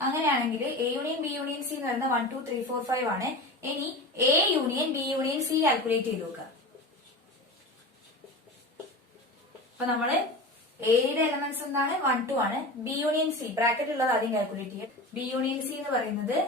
അങ്ങനെയാണെങ്കിൽ A union B union C എന്ന് പറയുന്നത് 1 2 3 4 5 ആണ്. ഇനി A union B union C calculate ചെയ്ത് നോക്കുക. അപ്പൊ നമ്മള് എയുടെ എലമെന്റ്സ് എന്താണ്? 1 2 ആണ്. ബി യൂണിയൻ സി ബ്രാക്കറ്റ് ഉള്ളത് ആദ്യം കാൽക്കുലേറ്റ് ചെയ്യുക. ബി യൂണിയൻ സി എന്ന് പറയുന്നത്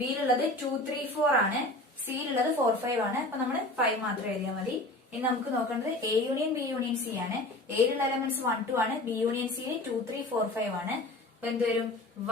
ബിയിലുള്ളത് 2 3 4 ആണ്. സിയിലുള്ളത് 4 5 ആണ്. അപ്പൊ നമ്മൾ 5 മാത്രം എഴുതിയാൽ മതി. ഇനി നമുക്ക് നോക്കേണ്ടത് A union B union C ആണ്. എയിലുള്ള എലമെന്റ്സ് 1 2 ആണ്. ബി യൂണിയൻ സിയിൽ 2 3 4 5 ആണ്. അപ്പൊ എന്ത് വരും?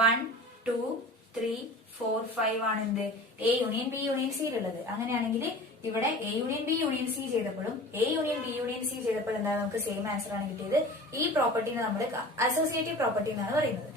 1 2 3 4 5 ആണ് എന്ത്? എ യൂണിയൻ ബി യൂണിയൻ സിയിലുള്ളത്. അങ്ങനെയാണെങ്കിൽ ഇവിടെ A union B union C ചെയ്തപ്പോഴും A union B union C ചെയ്തപ്പോൾ എന്താണ് നമുക്ക് സെയിം ആൻസർ ആണ് കിട്ടിയത്. ഈ പ്രോപ്പർട്ടിനെ നമ്മൾ അസോസിയേറ്റീവ് പ്രോപ്പർട്ടി എന്നാണ് പറയുന്നത്.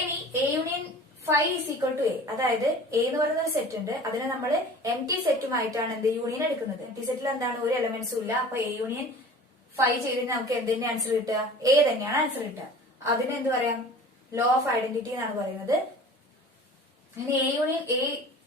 ഇനി A union 5 is equal to A, അതായത് എ എന്ന് പറയുന്ന ഒരു സെറ്റ് ഉണ്ട്. അതിനെ നമ്മൾ എം ടി സെറ്റുമായിട്ടാണ് എന്ത് യൂണിയൻ എടുക്കുന്നത്. എം ടി സെറ്റിൽ എന്താണ്? ഒരു എലമെന്റ്സും ഇല്ല. അപ്പൊ എ യൂണിയൻ 5 ചെയ്ത് കഴിഞ്ഞാൽ നമുക്ക് എന്തിന്റെ ആൻസർ കിട്ടുക? എ തന്നെയാണ് ആൻസർ കിട്ടുക. അതിന് എന്ത് പറയാം? ലോ ഓഫ് ഐഡന്റിറ്റി എന്നാണ് പറയുന്നത്. ഇനി A union A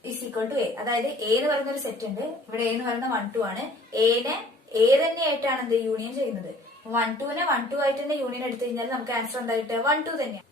is equal to A, അതായത് എ എന്ന് പറയുന്ന ഒരു സെറ്റ് ഉണ്ട്. ഇവിടെ എ എന്ന് പറയുന്ന 1 2 ആണ്. എനെ എ തന്നെയായിട്ടാണ് എന്ത് യൂണിയൻ ചെയ്യുന്നത്. 1 2നെ 1 2 ആയിട്ട് തന്നെ യൂണിയൻ എടുത്തു കഴിഞ്ഞാൽ നമുക്ക് ആൻസർ എന്താ കിട്ടുക? 1 2 തന്നെയാണ്.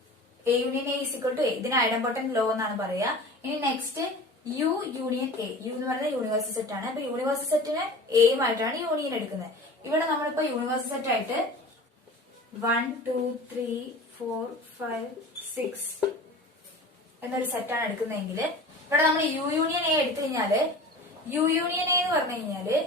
A union A is equal to A. ഇതിന് ഐഡംപോർട്ടന്റ് ലോ എന്നാണ് പറയുക. ഇനി next U union A. U എന്ന് പറയുന്നത് യൂണിവേഴ്സൽ സെറ്റ് ആണ്. അപ്പൊ യൂണിവേഴ്സൽ സെറ്റിന് എയുമായിട്ടാണ് യൂണിയൻ എടുക്കുന്നത്. ഇവിടെ നമ്മളിപ്പോ യൂണിവേഴ്സൽ സെറ്റ് ആയിട്ട് 1 2 3 4 5 6 എന്നൊരു സെറ്റാണ് എടുക്കുന്നതെങ്കിൽ ഇവിടെ നമ്മൾ യു യൂണിയൻ എ എടുത്തു കഴിഞ്ഞാല് യു യൂണിയൻ എ എന്ന് പറഞ്ഞു കഴിഞ്ഞാല്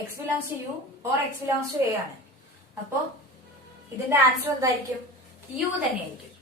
x belongs to U or x belongs to A ആണ്. അപ്പൊ ഇതിന്റെ ആൻസർ എന്തായിരിക്കും? യു തന്നെയായിരിക്കും.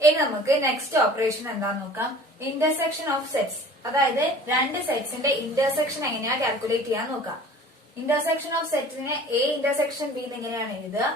ഇനി നമുക്ക് നെക്സ്റ്റ് ഓപ്പറേഷൻ എന്താന്ന് നോക്കാം. ഇന്റർസെക്ഷൻ ഓഫ് സെറ്റ്സ്, അതായത് രണ്ട് സെറ്റ്സിന്റെ ഇന്റർസെക്ഷൻ എങ്ങനെയാ കാൽക്കുലേറ്റ് ചെയ്യാൻ നോക്കാം. ഇന്റർസെക്ഷൻ ഓഫ് സെറ്റിനെ എ ഇന്റർസെക്ഷൻ ബി എന്ന് എങ്ങനെയാണ് എഴുതുക?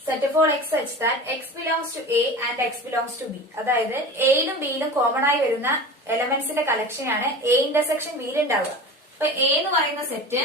Set of all x such that x belongs to A and x belongs to B, അതായത് എയിലും ബിയിലും കോമൺ ആയി വരുന്ന എലമെന്റ്സിന്റെ കളക്ഷൻ ആണ് എ ഇന്റർസെക്ഷൻ ബിയിൽ ഉണ്ടാവുക. അപ്പൊ എ എന്ന് പറയുന്ന സെറ്റ്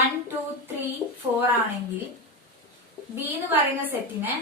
1 2 3 4 ആണെങ്കിൽ ബി എന്ന് പറയുന്ന സെറ്റിന്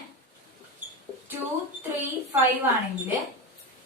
2 3 5 ആണെങ്കിൽ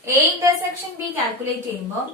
എ ഇന്റർസെക്ഷൻ ബി കാൽക്കുലേറ്റ് ചെയ്യുമ്പോൾ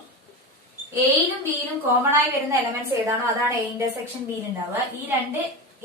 എയിലും ബിയിലും കോമൺ ആയി വരുന്ന എലമെന്റ്സ് ഏതാണോ അതാണ് എ ഇന്റർസെക്ഷൻ ബിയിൽ ഉണ്ടാവുക. ഈ രണ്ട്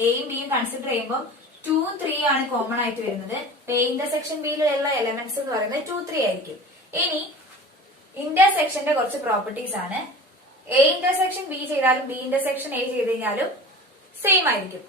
എയും ബിയും കൺസിഡർ ചെയ്യുമ്പോൾ 2 3 ആണ് കോമൺ ആയിട്ട് വരുന്നത്. എ ഇന്റർസെക്ഷൻ ബിയിലുള്ള എലമെന്റ്സ് എന്ന് പറയുന്നത് 2 3 ആയിരിക്കും. ഇനി ഇന്റർസെക്ഷന്റെ കുറച്ച് പ്രോപ്പർട്ടീസ് ആണ്. എ ഇന്റർസെക്ഷൻ ബി ചെയ്താലും ബി ഇന്റർസെക്ഷൻ എ ചെയ്ത് കഴിഞ്ഞാലും സെയിം ആയിരിക്കും.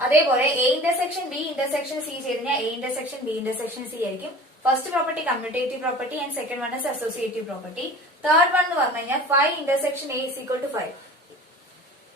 അതേപോലെ A intersection B intersection C ചെയ്ത് കഴിഞ്ഞാൽ A intersection B intersection C ആയിരിക്കും. First property commutative property and second one is associative property. Third one എന്ന് പറഞ്ഞു കഴിഞ്ഞാൽ 5 intersection A is equal to 5,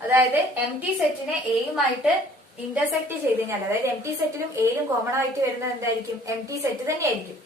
അതായത് എം ടി സെറ്റിനെ എയുമായിട്ട് ഇന്റർസെക്ട് ചെയ്ത് കഴിഞ്ഞാൽ, അതായത് എം ടി സെറ്റിലും എയിലും കോമൺ ആയിട്ട് വരുന്നത് എന്തായിരിക്കും? എം ടി സെറ്റ് തന്നെയായിരിക്കും.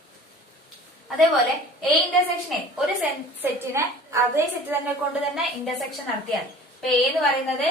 അതേപോലെ എ ഇന്റർസെക്ഷൻ എ ഒരു സെറ്റിനെ അതേ സെറ്റ് തന്നെ കൊണ്ട് തന്നെ ഇന്റർസെക്ഷൻ നടത്തിയാൽ, ഇപ്പൊ എ എന്ന് പറയുന്നത്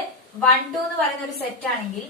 1 2 എന്ന് പറയുന്ന ഒരു സെറ്റ് ആണെങ്കിൽ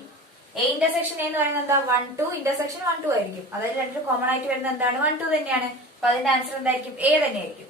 എ ഇന്റർസെക്ഷൻ എ എന്ന് പറയുന്നത് എന്താ? 1 2 ഇന്റർസെക്ഷൻ 1 2 ആയിരിക്കും. അതായത് രണ്ടിലും കോമൺ ആയിട്ട് വരുന്നത് എന്താണ്? 1 2 തന്നെയാണ്. അപ്പൊ അതിന്റെ ആൻസർ എന്തായിരിക്കും? എ തന്നെയായിരിക്കും.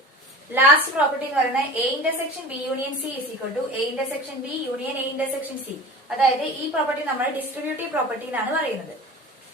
ലാസ്റ്റ് പ്രോപ്പർട്ടി എന്ന് പറയുന്നത് A intersection B union C is equal to A intersection B union A intersection C. അതായത് ഈ പ്രോപ്പർട്ടി നമ്മൾ ഡിസ്ട്രിബ്യൂട്ടീവ് പ്രോപ്പർട്ടി എന്നാണ് പറയുന്നത്.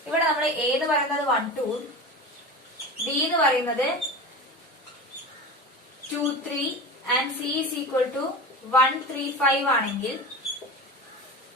ഇവിടെ നമ്മൾ എ എന്ന് പറയുന്നത് 1 2, ബി എന്ന് പറയുന്നത് 2 3 and C is equal to 1 3 5 ആണെങ്കിൽ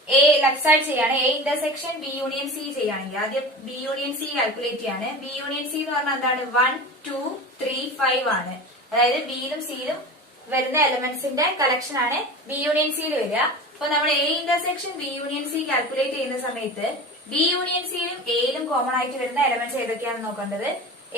എ ലെഫ്റ്റ് സൈഡ് ചെയ്യാണ്. A intersection B union C ചെയ്യുകയാണെങ്കിൽ ആദ്യം ബി യൂണിയൻ സി കാൽക്കുലേറ്റ് ചെയ്യാണ്. ബി യൂണിയൻ സി എന്ന് പറഞ്ഞാൽ എന്താണ്? 1 2 3 5 ആണ്. അതായത് ബിയിലും സിയിലും വരുന്ന എലമെന്റ്സിന്റെ കളക്ഷൻ ആണ് ബി യൂണിയൻ സിയിൽ വരിക. അപ്പൊ നമ്മൾ A intersection B union C calculate ചെയ്യുന്ന സമയത്ത് ബി യൂണിയൻ സിയിലും എയിലും കോമൺ ആയിട്ട് വരുന്ന എലമെന്റ്സ് ഏതൊക്കെയാണെന്ന് നോക്കേണ്ടത്.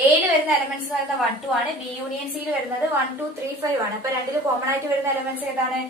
എയിൽ വരുന്ന എലമെന്റ്സ് എന്ന് പറയുന്നത് 1 2 ആണ്. ബി യൂണിയൻ സിയിൽ വരുന്നത് 1 2 3 5 ആണ്. അപ്പൊ രണ്ടിലും കോമൺ ആയിട്ട് വരുന്ന എലമെന്റ്സ് ഏതാണ്?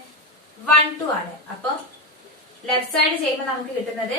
1 2 ആണ്. അപ്പൊ ലെഫ്റ്റ് സൈഡ് ചെയ്യുമ്പോൾ നമുക്ക് കിട്ടുന്നത്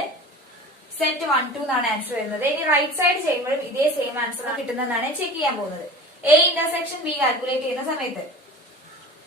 സെറ്റ് 1 2 എന്നാണ് ആൻസർ വരുന്നത്. ഇനി റൈറ്റ് സൈഡ് ചെയ്യുമ്പോഴും ഇതേ സെയിം ആൻസർ കിട്ടുന്നതാണ് ചെക്ക് ചെയ്യാൻ പോകുന്നത്. എ ഇന്റർസെക്ഷൻ ബി കാൽക്കുലേറ്റ് ചെയ്യുന്ന സമയത്ത്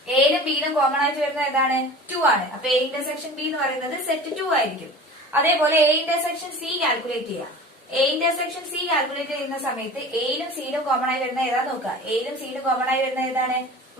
എയിലും ബിയിലും കോമൺ ആയിട്ട് വരുന്നത് ഏതാണ്? 2 ആണ്. അപ്പൊ എ ഇന്റർസെക്ഷൻ ബി എന്ന് പറയുന്നത് സെറ്റ് 2 ആയിരിക്കും. അതേപോലെ എ ഇന്റർസെക്ഷൻ സി കാൽക്കുലേറ്റ് ചെയ്യാം. എ ഇന്റർസെക്ഷൻ സി കാൽക്കുലേറ്റ് ചെയ്യുന്ന സമയത്ത് എയിലും സിയിലും കോമൺ ആയി വരുന്ന ഏതാ നോക്കുക. എയിലും സിയിലും കോമൺ ആയി വരുന്ന ഏതാണ്?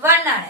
1 ആണ്.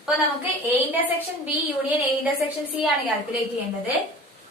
അപ്പൊ നമുക്ക് A intersection B union A intersection C ആണ് കാൽക്കുലേറ്റ് ചെയ്യേണ്ടത്.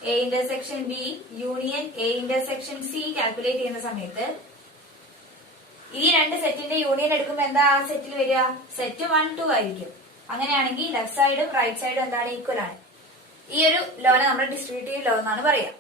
A intersection B union A intersection C calculate ചെയ്യുന്ന സമയത്ത് ഈ രണ്ട് സെറ്റിന്റെ യൂണിയൻ എടുക്കുമ്പോൾ എന്താ ആ സെറ്റിൽ വരിക? സെറ്റ് 1 2 ആയിരിക്കും. അങ്ങനെയാണെങ്കിൽ ലെഫ്റ്റ് സൈഡും റൈറ്റ് സൈഡും എന്താണ്? ഈക്വൽ ആണ്. ഈ ഒരു ലോനെ നമ്മൾ ഡിസ്ട്രിബ്യൂട്ടീവ് ലോ എന്നാണ് പറയാം.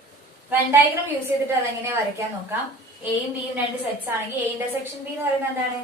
വെൻ ഡയഗ്രാം യൂസ് ചെയ്തിട്ട് അതെങ്ങനെ വരയ്ക്കാൻ നോക്കാം. എയും ബിയും രണ്ട് സെറ്റ്സ് ആണെങ്കിൽ എ ഇന്റർസെക്ഷൻ ബി എന്ന് പറയുന്നത് എന്താണ്?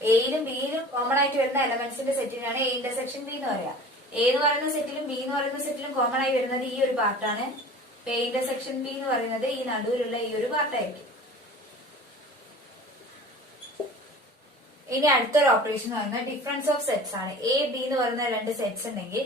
എയിലും ബിയിലും കോമൺ ആയിട്ട് വരുന്ന എലമെന്റ്സിന്റെ സെറ്റിനാണ് എ ഇന്റർസെക്ഷൻ ബി എന്ന് പറയാം. എ എന്ന് പറയുന്ന സെറ്റിലും ബി എന്ന് പറയുന്ന സെറ്റിലും കോമൺ ആയി വരുന്നത് ഈ ഒരു പാർട്ടാണ്. എ ഇന്റർസെക്ഷൻ ബി എന്ന് പറയുന്നത് ഈ നടുവിലുള്ള ഈ ഒരു പാർട്ടായിരിക്കും. ഇനി അടുത്തൊരു ഓപ്പറേഷൻ എന്ന് പറയുന്നത് ഡിഫറൻസ് ഓഫ് സെറ്റ്സ് ആണ്. എ ബി എന്ന് പറയുന്ന രണ്ട് സെറ്റ്സ് ഉണ്ടെങ്കിൽ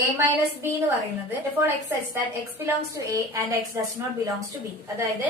എ മൈനസ് ബി എന്ന് പറയുന്നത് for x such that x belongs to A and x does not belongs to B. അതായത്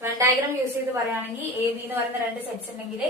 വെൻ ഡയഗ്രാം യൂസ് ചെയ്ത് പറയുകയാണെങ്കിൽ എ ബി എന്ന് പറയുന്ന രണ്ട് സെറ്റ്സ് ഉണ്ടെങ്കിൽ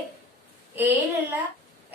എയിലുള്ള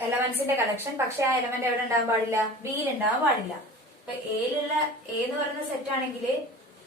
എലമെന്റ്സിന്റെ കളക്ഷൻ പക്ഷെ ആ എലമെന്റ് എവിടെ ഉണ്ടാവാൻ പാടില്ല? ബിയിൽ ഉണ്ടാവാൻ പാടില്ല. ഇപ്പൊ എയിലുള്ള എ എന്ന് പറയുന്ന സെറ്റ് ആണെങ്കിൽ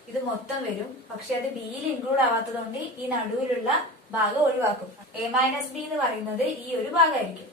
ഇത് മൊത്തം വരും. പക്ഷെ അത് ബിയിൽ ഇൻക്ലൂഡ് ആവാത്തതുകൊണ്ട് ഈ നടുവിലുള്ള ഭാഗം ഒഴിവാക്കും. എ മൈനസ് ബി എന്ന് പറയുന്നത് ഈ ഒരു ഭാഗമായിരിക്കും.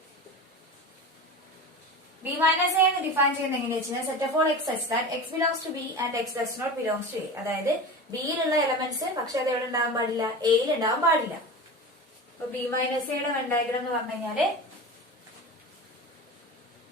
ബി മൈനസ് എ എന്ന് ഡിഫൈൻ ചെയ്യുന്നത് എങ്ങനെയാ വെച്ചാൽ set of all x such that x belongs to B and x does not belongs to A. അതായത് ബിയിലുള്ള എലമെന്റ്സ് പക്ഷെ അത് എവിടെ ഉണ്ടാവാൻ പാടില്ല? എയിൽ ഉണ്ടാവാൻ പാടില്ല. അപ്പൊ ബി മൈനസ് എയുടെ വെൻ ഡയഗ്രാം എന്ന് പറഞ്ഞു കഴിഞ്ഞാല്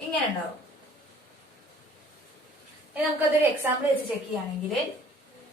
ഇങ്ങനെ ഉണ്ടാവും. ഇനി നമുക്കതൊരു എക്സാമ്പിൾ വെച്ച് ചെക്ക് ചെയ്യുകയാണെങ്കിൽ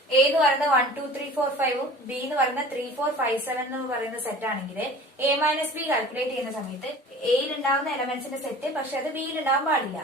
എ എന്ന് പറയുന്നത് 1 2 3 4 5 ബി എന്ന് പറയുന്നത് 3 4 5 7 എന്ന് പറയുന്ന സെറ്റ് ആണെങ്കിൽ എ മൈനസ് ബി കാൽക്കുലേറ്റ് ചെയ്യുന്ന സമയത്ത് എയിൽ ഉണ്ടാവുന്ന എലമെന്റ്സിന്റെ സെറ്റ് പക്ഷെ അത് ബിയിൽ ഉണ്ടാവാൻ പാടില്ല.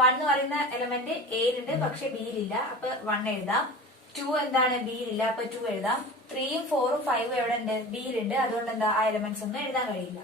1 എന്ന് പറയുന്ന എലമെന്റ് എയിലുണ്ട് പക്ഷെ ബിയിലില്ല. അപ്പൊ 1 എഴുതാം. 2 എന്താണ്? ബിയിലില്ല. അപ്പൊ 2 എഴുതാം. 3ഉം 4ഉം 5ഉം എവിടെ ഉണ്ട്? ബിയിലുണ്ട്. അതുകൊണ്ട് എന്താ ആ എലമെന്റ്സ് ഒന്നും എഴുതാൻ കഴിയില്ല.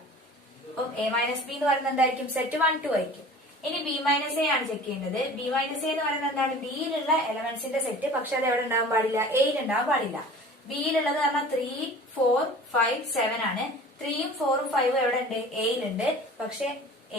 അപ്പം എ മൈനസ് ബി എന്ന് പറയുന്നത് എന്തായിരിക്കും? സെറ്റ് 1 2 ആയിരിക്കും. ഇനി ബി മൈനസ് എ ആണ് ചെക്ക് ചെയ്യേണ്ടത്. ബി മൈനസ് എ എന്ന് പറയുന്നത് എന്താണ്? ബിയിലുള്ള എലമെന്റ്സിന്റെ സെറ്റ് പക്ഷെ അത് എവിടെ ഉണ്ടാവാൻ പാടില്ല? എയിൽ ഉണ്ടാവാൻ പാടില്ല. ബിയിലുള്ളത് പറഞ്ഞാൽ 3 4 5 7 ആണ്. 3ഉം 4ഉം 5ഉം എവിടെ ഉണ്ട്? എയിലുണ്ട്. പക്ഷെ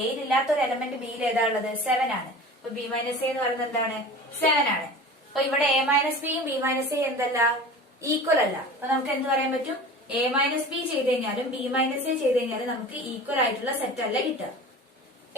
എയിലില്ലാത്ത ഒരു എലമെന്റ് ബിയിൽ ഏതാ ഉള്ളത്? 7 ആണ്. അപ്പൊ ബി മൈനസ് എ എന്ന് പറയുന്നത് എന്താണ്? 7 ആണ്. അപ്പൊ ഇവിടെ എ മൈനസ് ബിയും ബി മൈനസ് എ എന്തല്ല? ഈക്വൽ അല്ല. അപ്പൊ നമുക്ക് എന്ത് പറയാൻ പറ്റും? എ മൈനസ് ബി ചെയ്ത് കഴിഞ്ഞാലും ബി മൈനസ് എ ചെയ്ത് കഴിഞ്ഞാലും നമുക്ക് ഈക്വൽ ആയിട്ടുള്ള സെറ്റ് അല്ല കിട്ടുക.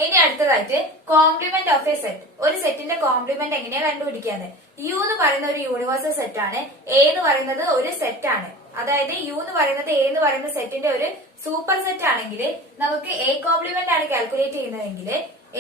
ഇനി അടുത്തതായിട്ട് കോംപ്ലിമെന്റ് ഓഫ് എ സെറ്റ്. ഒരു സെറ്റിന്റെ കോംപ്ലിമെന്റ് എങ്ങനെയാ കണ്ടുപിടിക്കാന്ന്? യു എന്ന് പറയുന്ന ഒരു യൂണിവേഴ്സൽ സെറ്റ് ആണ്. എ എന്ന് പറയുന്നത് ഒരു സെറ്റ് ആണ്. അതായത് യു എന്ന് പറയുന്നത് എ എന്ന് പറയുന്ന സെറ്റിന്റെ ഒരു സൂപ്പർ സെറ്റ് ആണെങ്കിൽ നമുക്ക് എ കോംപ്ലിമെന്റ് ആണ് കാൽക്കുലേറ്റ് ചെയ്യുന്നതെങ്കിൽ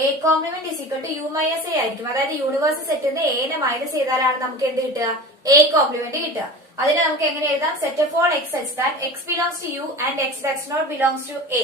A complement is equal to U minus A ആയിരിക്കും. അതായത് യൂണിവേഴ്സൽ സെറ്റിൽ നിന്ന് എനെ മൈനസ് ചെയ്താലാണ് നമുക്ക് എന്ത് കിട്ടുക? എ കോംപ്ലിമെന്റ് കിട്ടുക. അതിനെ നമുക്ക് എങ്ങനെ എഴുതാം? Set of all x such that x belongs to U and x does not belongs to A.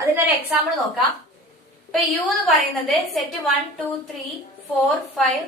അതിന്റെ ഒരു എക്സാമ്പിൾ നോക്കാം. ഇപ്പൊ യു എന്ന് പറയുന്നത് സെറ്റ് 1 2 3 4 5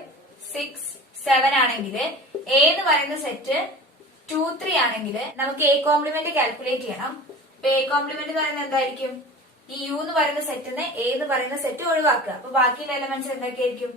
6 7 ആണെങ്കിൽ എ എന്ന് പറയുന്ന സെറ്റ് 2 3 ആണെങ്കിൽ നമുക്ക് എ കോംപ്ലിമെന്റ് കാൽക്കുലേറ്റ് ചെയ്യണം. അപ്പൊ എ കോംപ്ലിമെന്റ് എന്ന് പറയുന്നത് എന്തായിരിക്കും? ഈ യു എന്ന് പറയുന്ന സെറ്റിന് എ എന്ന് പറയുന്ന സെറ്റ് ഒഴിവാക്കുക. അപ്പൊ ബാക്കിയുള്ള എലമെന്റ്സ് എന്തൊക്കെയായിരിക്കും?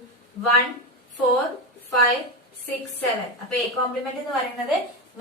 1 4 5 6 7. അപ്പൊ എ കോംപ്ലിമെന്റ് എന്ന് പറയുന്നത്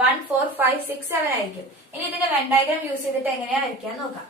1 4 5 6 7 ആയിരിക്കും. ഇനി ഇതിന്റെ വെൻ ഡയഗ്രാം യൂസ് ചെയ്തിട്ട് എങ്ങനെയാ വരയ്ക്കാൻ നോക്കാം.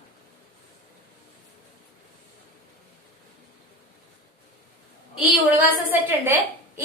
ഈ യൂണിവേഴ്സൽ സെറ്റ് ഉണ്ട്.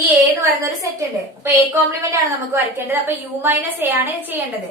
ഈ എ എന്ന് പറയുന്ന ഒരു സെറ്റ് ഉണ്ട്. അപ്പൊ എ കോംപ്ലിമെന്റ് ആണ് നമുക്ക് വരയ്ക്കേണ്ടത്. അപ്പൊ യു മൈനസ് എ ആണ് ചെയ്യേണ്ടത്.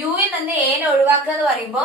യുവിൽ നിന്ന് എനെ ഒഴിവാക്കുക എന്ന് പറയുമ്പോ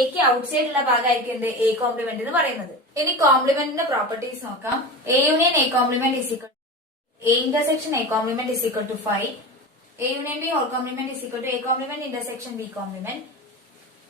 എക്ക് ഔട്ട്സൈഡ് ഉള്ള ഭാഗമായിരിക്കും എന്ത്? എ കോംപ്ലിമെന്റ് എന്ന് പറയുന്നത്. ഇനി കോംപ്ലിമെന്റിന്റെ പ്രോപ്പർട്ടീസ് നോക്കാം. A union A complement is equal A intersection A complement is equal to 5. A union B whole complement is equal to A complement intersection B complement.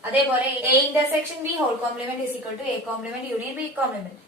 അതേപോലെ A intersection B whole complement is equal to A complement union B complement.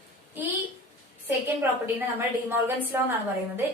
ഈ second പ്രോപ്പർട്ടീനെ നമ്മൾ De Morgan's law എന്നാണ് പറയുന്നത്.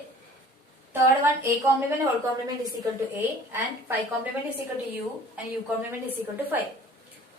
Third one, A complement whole complement is equal to A and 5 complement is equal to U and U complement is equal to 5.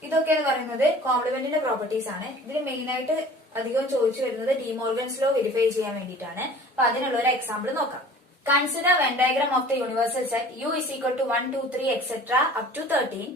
ഇതൊക്കെ എന്ന് പറയുന്നത് കോംപ്ലിമെന്റിന്റെ properties ആണ്. ഇതിൽ മെയിൻ ആയിട്ട് അധികം ചോദിച്ചു വരുന്നത് ഡിമോർഗൻസ് ലോ വെരിഫൈ ചെയ്യാൻ വേണ്ടിയിട്ടാണ്. അപ്പൊ അതിനുള്ള ഒരു എക്സാമ്പിൾ നോക്കാം. Consider Venn diagram of the universal set U is equal to 1 2 3 etcetera up to 13.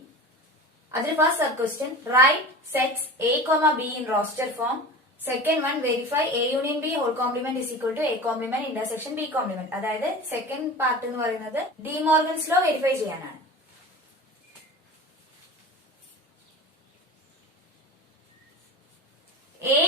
അതിൽ first sub question write sets A comma B in roster form. Second one verify A union B whole complement is equal to A complement intersection B complement. അതായത് second part എന്ന് പറയുന്നത് De Morgan's law verify ചെയ്യാനാണ്. A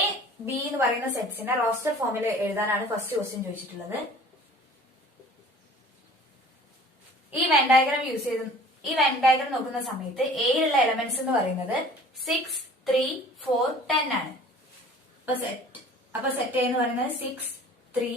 B എന്ന് പറയുന്ന സെറ്റ്സിനെ roster ഫോമിൽ എഴുതാനാണ് first question ചോദിച്ചിട്ടുള്ളത്. ഈ വെൻ ഡയഗ്രാം നോക്കുന്ന സമയത്ത് എയിലുള്ള എലമെന്റ്സ് എന്ന് പറയുന്നത് 6 3 4 10 ആണ്. അപ്പൊ സെറ്റ് എന്ന് പറയുന്നത് 6 3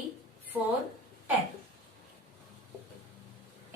4 10.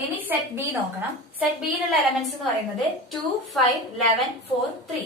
ഇനി സെറ്റ് ബി നോക്കണം. സെറ്റ് ബിയിലുള്ള എലമെന്റ്സ് എന്ന് പറയുന്നത് 2 5 11 4 3.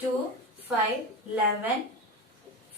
2 5 11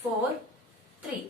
4 3.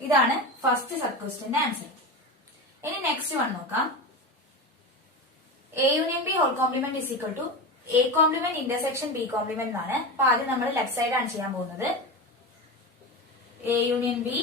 ഇതാണ് ഫസ്റ്റ് സബ് ക്വസ്റ്റ്യന്റെ ആൻസർ. ഇനി നെക്സ്റ്റ് വൺ നോക്കാം. A union B whole complement is equal to A complement intersection B complement എന്നാണ്. അപ്പൊ ആദ്യം നമ്മൾ ലെഫ്റ്റ് സൈഡ് ആണ് ചെയ്യാൻ പോകുന്നത്. A union B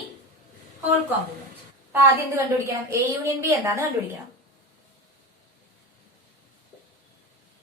whole complement. അപ്പൊ ആദ്യം എന്ത് കണ്ടുപിടിക്കണം? എ യൂണിയൻ ബി എന്താന്ന് കണ്ടുപിടിക്കണം.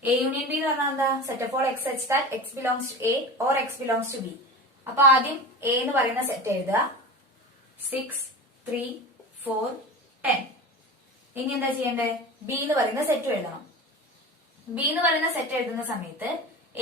എ യൂണിയൻ ബി എന്ന് പറഞ്ഞാൽ എന്താ? Set of all x such that x belongs to A or x belongs to B. അപ്പൊ ആദ്യം എ എന്ന് പറയുന്ന സെറ്റ് എഴുതുക. 6 3 4 10. ഇനി എന്താ ചെയ്യേണ്ടത്? ബി എന്ന് പറയുന്ന സെറ്റ് എഴുതണം. ബി എന്ന് പറയുന്ന സെറ്റ് എഴുതുന്ന സമയത്ത്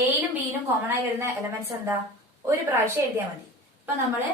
എയിലും ബിയിലും കോമൺ ആയി വരുന്ന എലമെന്റ്സ് എന്താ? ഒരു പ്രാവശ്യം എഴുതിയാൽ മതി. അപ്പൊ നമ്മള്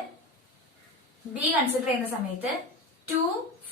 ബി കൺസിഡർ ചെയ്യുന്ന സമയത്ത് 2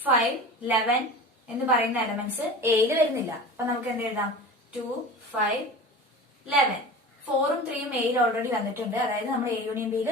5 11 എന്ന് പറയുന്ന എലമെന്റ്സ് എയിൽ വരുന്നില്ല. അപ്പൊ നമുക്ക് എന്ത് എഴുതാം? 2 5 11. 4ഉം 3ഉം എയിൽ ഓൾറെഡി വന്നിട്ടുണ്ട്. അതായത് നമ്മൾ എ യൂണിയൻ ബിയിൽ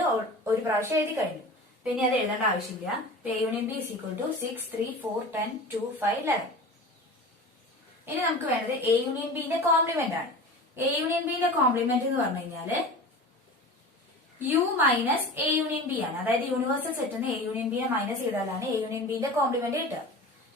ഒരു പ്രാവശ്യം എഴുതി കഴിഞ്ഞു. പിന്നെ അത് എഴുതേണ്ട ആവശ്യമില്ല. A union B is equal to 6 3 4 10 2 5 11. ഇനി നമുക്ക് വേണ്ടത് എ യൂണിയൻ ബിന്റെ കോംപ്ലിമെന്റ് ആണ്. എ യൂണിയൻ ബിന്റെ കോംപ്ലിമെന്റ് എന്ന് പറഞ്ഞു കഴിഞ്ഞാല് U minus A union B ആണ്. അതായത് യൂണിവേഴ്സൽ സെറ്റ് നിന്ന് എ യൂണിയൻ ബിയെ മൈനസ് ചെയ്താലാണ് എ യൂണിയൻ ബിന്റെ കോംപ്ലിമെന്റ് കിട്ടുക.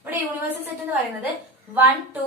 ഇവിടെ യൂണിവേഴ്സൽ സെറ്റ് എന്ന് പറയുന്നത് 1 2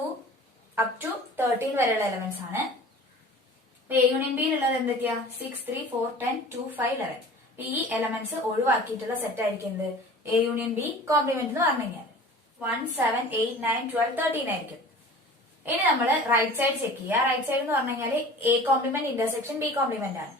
അപ് ടു 13 വരെയുള്ള എലമെന്റ്സ് ആണ്. എ യൂണിയൻ ബിയിലുള്ളത് എന്തൊക്കെയാ? 6 3 4 10 2 5 11. ഈ എലമെന്റ്സ് ഒഴിവാക്കിയിട്ടുള്ള സെറ്റ് ആയിരിക്കും എന്ത്? എ യൂണിയൻ ബി കോംപ്ലിമെന്റ് എന്ന് പറഞ്ഞു കഴിഞ്ഞാൽ 1 7 8 9 12 13 ആയിരിക്കും. ഇനി നമ്മൾ റൈറ്റ് സൈഡ് ചെക്ക് ചെയ്യുക. റൈറ്റ് സൈഡ് എന്ന് പറഞ്ഞു കഴിഞ്ഞാൽ A complement intersection B complement ആണ്.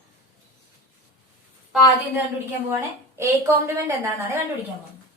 അപ്പൊ ആദ്യം എന്ത് കണ്ടുപിടിക്കാൻ പോവാണ്? എ കോംപ്ലിമെന്റ് എന്താണെന്നാണ് കണ്ടുപിടിക്കാൻ പോകുന്നത്.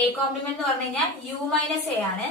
എ കോംപ്ലിമെന്റ് എന്ന് പറഞ്ഞു കഴിഞ്ഞാൽ യു മൈനസ് എ ആണ്.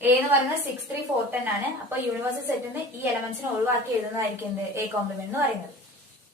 എ എന്ന് പറയുന്നത് 6 3 4 10 ആണ്. അപ്പൊ യൂണിവേഴ്സൽ സെറ്റിൽ നിന്ന് ഈ എലമെന്റ്സിനെ ഒഴിവാക്കി എഴുതുന്നതായിരിക്കും എ കോംപ്ലിമെന്റ് എന്ന് പറയുന്നത്.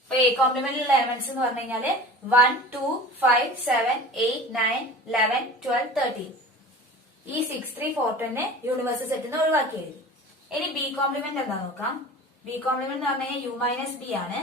അപ്പൊ എ കോംപ്ലിമെന്റിലുള്ള എലമെന്റ്സ് എന്ന് പറഞ്ഞു കഴിഞ്ഞാല് 1 2 5 7 8 9 11 12 13. ഈ 6 3 4 10 യൂണിവേഴ്സൽ സെറ്റിൽ നിന്ന് ഒഴിവാക്കി എഴുതി. ഇനി ബി കോംപ്ലിമെന്റ് എന്താ നോക്കാം. ബി കോംപ്ലിമെന്റ് എന്ന് പറഞ്ഞു കഴിഞ്ഞാൽ യു മൈനസ് ബി ആണ്.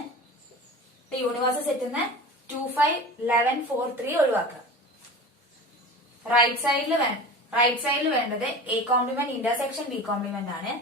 യൂണിവേഴ്സൽ സെറ്റിൽ നിന്ന് 2 5 11 4 3 ഒഴിവാക്കുക. റൈറ്റ് സൈഡിൽ വേണ്ടത് A complement intersection B complement ആണ്.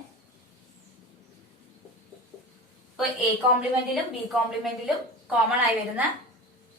ഇപ്പൊ എ കോംപ്ലിമെന്റിലും ബി കോംപ്ലിമെന്റിലും കോമൺ ആയി വരുന്ന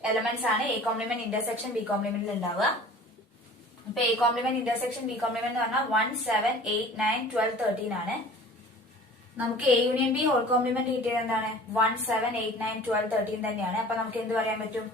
എലമെന്റ്സ് ആണ് എ കോംപ്ലിമെന്റ് ഇന്റർസെക്ഷൻ ബി കോംപ്ലിമെന്റിൽ ഉണ്ടാവുക. ഇപ്പൊ A complement intersection B complement എന്ന് പറഞ്ഞാൽ 1 7 8 9 12 13 ആണ്. നമുക്ക് A union B whole complement കിട്ടിയത് എന്താണ്? 1 7 8 9 12 13 തന്നെയാണ്. അപ്പൊ നമുക്ക് എന്ത് പറയാൻ പറ്റും?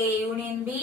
A union B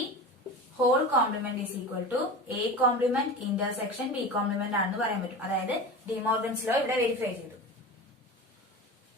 whole complement is equal to A complement intersection B complement ആണെന്ന് പറയാൻ പറ്റും. അതായത് ഡിമോർഗൻസ് ലോ ഇവിടെ വെരിഫൈ ചെയ്തു.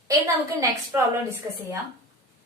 ഇനി നമുക്ക് നെക്സ്റ്റ് പ്രോബ്ലം ഡിസ്കസ് ചെയ്യാം.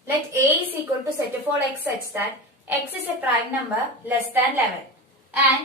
Let A is equal to set of all x such that x is a prime number less than 11 and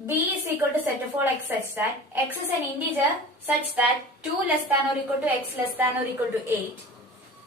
b is equal to set of all x such that x is an integer such that 2 less than or equal to x less than or equal to 8.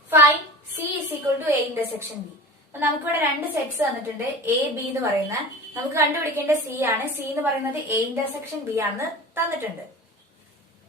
Find c is equal to a intersection b. അപ്പൊ നമുക്കിവിടെ രണ്ട് sets തന്നിട്ടുണ്ട്, A B എന്ന് പറയുന്ന. നമുക്ക് കണ്ടുപിടിക്കേണ്ട C ആണ്. C എന്ന് പറയുന്നത് എ ഇന്റർസെക്ഷൻ ബി ആണെന്ന് തന്നിട്ടുണ്ട്.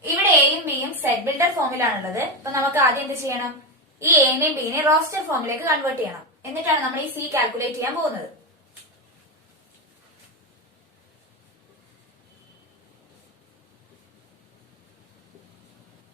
ഇവിടെ എയും ബിയും സെറ്റ് ബിൽഡർ ഫോമിലാണുള്ളത്. അപ്പൊ നമുക്ക് ആദ്യം എന്ത് ചെയ്യണം? ഈ എനെയും ബിനെ റോസ്റ്റർ ഫോമിലേക്ക് കൺവേർട്ട് ചെയ്യണം. എന്നിട്ടാണ് നമ്മൾ ഈ സി കാൽക്കുലേറ്റ് ചെയ്യാൻ പോകുന്നത്.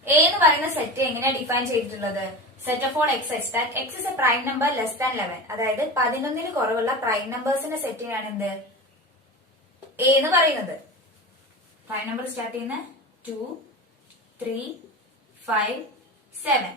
എ എന്ന് പറയുന്ന സെറ്റ് എങ്ങനെയാണ് ഡിഫൈൻ ചെയ്തിട്ടുള്ളത്? Set of all x such that x is A prime number less than 11. അതായത് 11 കുറവുള്ള പ്രൈം നമ്പേഴ്സിന്റെ സെറ്റിനാണ് എന്ത് എ എന്ന് പറയുന്നത്. പ്രൈം നമ്പർ സ്റ്റാർട്ട് ചെയ്യുന്ന 2, 3, 5, 7.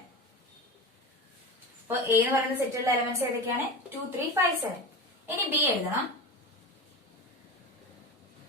അപ്പൊ എ എന്ന് പറയുന്ന സെറ്റിലുള്ള എലമെന്റ്സ് ഏതൊക്കെയാണ്? 2, 3, 5, 7. ഇനി ബി എഴുതണം.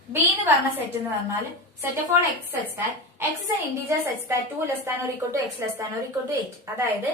ബി എന്ന് പറഞ്ഞ സെറ്റ് എന്ന് പറഞ്ഞാൽ set of all x such that x is an integer such that 2 less than or equal to x less than or equal to 8. അതായത്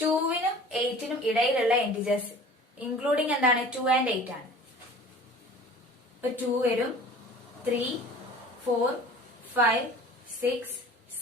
2നും 8നും ഇടയിലുള്ള ഇന്റീജേഴ്സ് ഇൻക്ലൂഡിംഗ് എന്താണ്? 2 and 8 ആണ്. ഇപ്പൊ 2 വരും, 3, 4, 5, 6,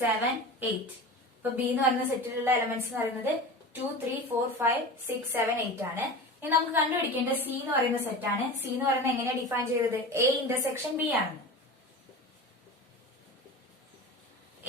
7, 8. ഇപ്പൊ ബി എന്ന് പറയുന്ന സെറ്റിലുള്ള എലമെന്റ്സ് എന്ന് പറയുന്നത് 2, 3, 4, 5, 6, 7, 8 ആണ്. ഇനി നമുക്ക് കണ്ടുപിടിക്കേണ്ട സി എന്ന് പറയുന്ന സെറ്റ് ആണ്. സി എന്ന് പറയുന്നത് എങ്ങനെയാണ് ഡിഫൈൻ ചെയ്തത്? എ ഇന്റർസെക്ഷൻ ബി ആണ്.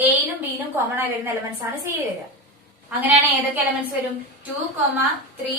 എയിലും ബിയിലും കോമൺ ആയി വരുന്ന എലമെന്റ്സ് ആണ് സി വരിക. അങ്ങനെയാണ് ഏതൊക്കെ എലമെന്റ്സ് വരും? 2, 3,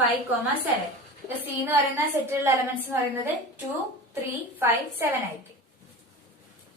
5, 7. ഇപ്പൊ സി എന്ന് പറയുന്ന സെറ്റിലുള്ള എലമെന്റ്സ് എന്ന് പറയുന്നത് 2, 3, 5, 7 ആയിരിക്കും.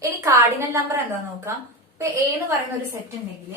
ഇനി കാർഡിനൽ നമ്പർ എന്താ നോക്കാം. ഇപ്പൊ എ എന്ന് പറയുന്ന ഒരു സെറ്റ് ഉണ്ടെങ്കിൽ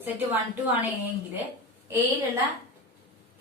സെറ്റ് 1, 2 ആണ് എ എങ്കിൽ എയിലുള്ള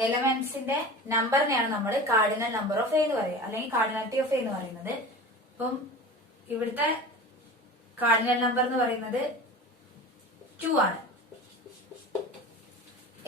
എലമെന്റ്സിന്റെ നമ്പറിനെയാണ് നമ്മൾ കാർഡിനൽ നമ്പർ ഓഫ് എ എന്ന് പറയുക, അല്ലെങ്കിൽ കാർഡിനാലിറ്റി ഓഫ് എ എന്ന് പറയുന്നത്. അപ്പം ഇവിടുത്തെ കാർഡിനൽ നമ്പർ എന്ന് പറയുന്നത് 2 ആണ്.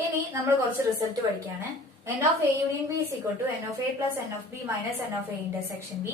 ഇനി നമ്മൾ കുറച്ച് റിസൾട്ട് പഠിക്കാണ്. n of a union b is equal to n of a plus n of b minus n of a intersection b.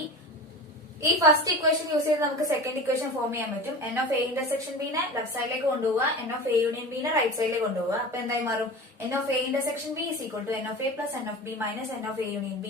ഈ ഫസ്റ്റ് ഇക്വേഷൻ യൂസ് ചെയ്ത് നമുക്ക് സെക്കൻഡ് ഇക്വേഷൻ ഫോം ചെയ്യാൻ പറ്റും. n of a intersection b നെ left സൈഡിലേക്ക് കൊണ്ടുപോവുക, n of a union b നെ right സൈഡിലേക്ക് കൊണ്ടുപോവുക. അപ്പൊ എന്തായി മാറും? n of a intersection b is equal to n of a plus n of b minus n of a union b.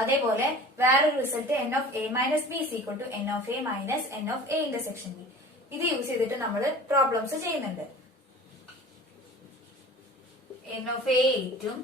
അതേപോലെ വേറൊരു result n of a minus b is equal to n of a minus n of a intersection b. ഇത് use ചെയ്തിട്ട് നമ്മൾ problems ചെയ്യുന്നുണ്ട്. n of a 8ഉം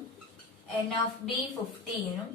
n of b 15ഉം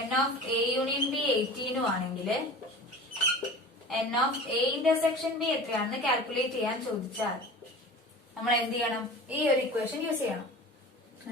n of a union b 18ഉം ആണെങ്കിൽ n of a intersection b എത്രയാണെന്ന് calculate ചെയ്യാൻ ചോദിച്ചാൽ നമ്മൾ എന്ത് ചെയ്യണം? ഈ ഒരു ഇക്വേഷൻ യൂസ് ചെയ്യണം.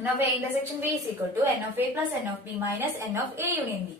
n of a intersection b is equal to n of a plus n of b minus n of a union b.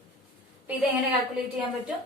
അപ്പൊ ഇത് എങ്ങനെ കാൽക്കുലേറ്റ് ചെയ്യാൻ പറ്റും?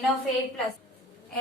n of a plus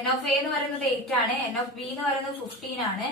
n of a എന്ന് പറയുന്നത് 8 ആണ്, n of b എന്ന് പറയുന്നത് 15 ആണ്,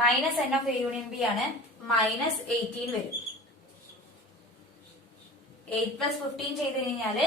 minus n of a union b ആണ്, മൈനസ് 18 വരും. 8 plus 15 ചെയ്ത് കഴിഞ്ഞാല്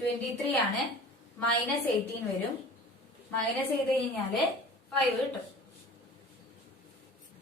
23 ആണ്, മൈനസ് 18 വരും, മൈനസ് ചെയ്ത് കഴിഞ്ഞാല് 5 കിട്ടും.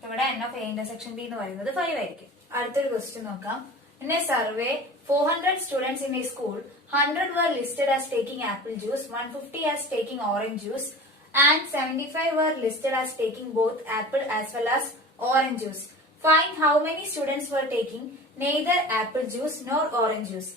ഇവിടെ n of a intersection b എന്ന് പറയുന്നത് 5 ആയിരിക്കും. അടുത്തൊരു ക്വസ്റ്റ്യൻ നോക്കാം. In a survey, 400 students in a school, 100 were listed as taking apple juice, 150 as taking orange juice, and 75 were listed as taking both apple as well as orange juice. Find how many students were taking neither apple juice nor orange juice.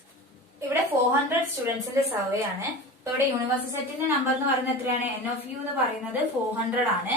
ഇവിടെ 400 സ്റ്റുഡൻസിന്റെ survey ആണ്. ഇപ്പൊ ഇവിടെ university സെറ്റിന്റെ number എന്ന് പറയുന്നത് എത്രയാണ്? n of u എന്ന് പറയുന്നത് 400 ആണ്.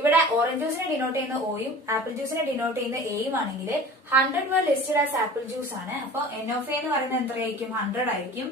ഇവിടെ ഓറഞ്ച് ജ്യൂസിനെ ഡിനോട്ട് ചെയ്യുന്ന ഓയും ആപ്പിൾ ജ്യൂസിനെ ഡിനോട്ട് ചെയ്യുന്ന എയും ആണെങ്കിൽ 100 were listed as apple juice ആണ്. അപ്പൊ n of a എന്ന് പറയുന്നത് എത്രയായിരിക്കും? 100 ആയിരിക്കും.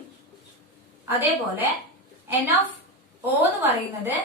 അതേപോലെ n of o എന്ന് പറയുന്നത്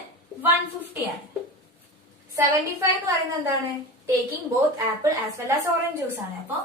150 ആണ്. 75 എന്ന് പറയുന്നത് എന്താണ്? Taking both apple as well as orange juice ആണ്. അപ്പൊ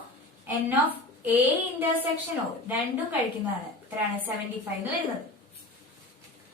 n of a intersection o രണ്ടും കഴിക്കുന്നതാണ്. എത്രയാണ്? 75 എന്ന് വരുന്നത്.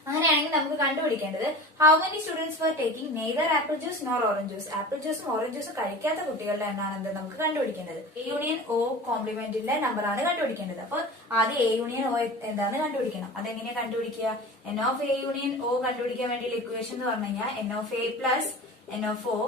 അങ്ങനെയാണെങ്കിൽ നമുക്ക് കണ്ടുപിടിക്കേണ്ടത് how many students were taking neither apple juice nor orange juice. Apple ജ്യൂസും ഓറഞ്ച് ജ്യൂസും കഴിക്കാത്ത കുട്ടികളുടെ എണ്ണാണ് എന്ത് നമുക്ക് കണ്ടുപിടിക്കേണ്ടത്. എ യൂണിയൻ ഒ കോംപ്ലിമെന്റിന്റെ നമ്പർ ആണ് കണ്ടുപിടിക്കേണ്ടത്. അപ്പോൾ ആദ്യം എ യൂണിയൻ ഒ എന്താന്ന് കണ്ടുപിടിക്കണം. അതെങ്ങനെയാ കണ്ടുപിടിക്കുക? n of a union O കണ്ടുപിടിക്കാൻ വേണ്ടിയുള്ള ഇക്വേഷൻ എന്ന് പറഞ്ഞു കഴിഞ്ഞാൽ n of a plus n of o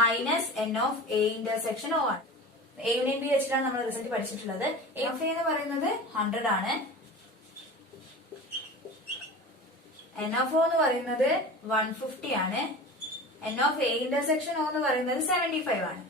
minus n of a intersection o ആണ്. എ യൂണിയൻ ബി വെച്ചിട്ടാണ് നമ്മൾ റിസൾട്ട് പഠിച്ചിട്ടുള്ളത്. n of a എന്ന് പറയുന്നത് 100 ആണ്, n of o എന്ന് പറയുന്നത് 150 ആണ്, n of a intersection o എന്ന് പറയുന്നത് 75 ആണ്.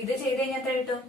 ഇത് ചെയ്ത് കഴിഞ്ഞാൽ എത്ര കിട്ടും?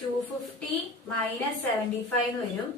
250 മൈനസ് 75 എന്ന് വരും.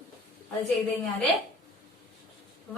അത് ചെയ്ത് കഴിഞ്ഞാല്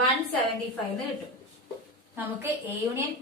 175 എന്ന് കിട്ടും. നമുക്ക് എ യൂണിയൻ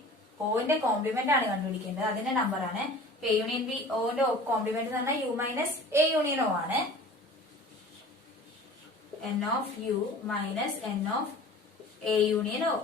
ഓന്റെ കോംപ്ലിമെന്റ് ആണ് കണ്ടുപിടിക്കേണ്ടത്. അതിന്റെ നമ്പർ ആണ്. എ യൂണിയൻ ബി ഓന്റെ കോംപ്ലിമെന്റ് എന്ന് പറഞ്ഞാൽ U minus A union O ആണ്. n of u minus n of a union o.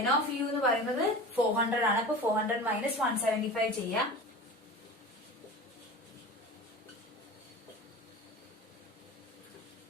n of u എന്ന് പറയുന്നത് 400 ആണ്. അപ്പൊ 400 മൈനസ് 175 ചെയ്യാം.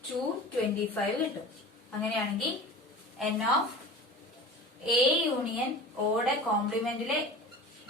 225 കിട്ടും. അങ്ങനെയാണെങ്കിൽ n of എ യൂണിയൻ ഓയുടെ കോംപ്ലിമെന്റിലെ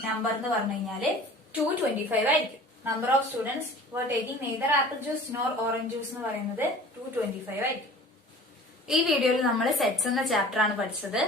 നമ്പർ എന്ന് പറഞ്ഞു കഴിഞ്ഞാല് 225 ആയിരിക്കും. Number of students were taking neither apple juice nor orange juice എന്ന് പറയുന്നത് 225 ആയിരിക്കും. ഈ വീഡിയോയിൽ നമ്മൾ സെറ്റ്സ് എന്ന ചാപ്റ്റർ ആണ് പഠിച്ചത്.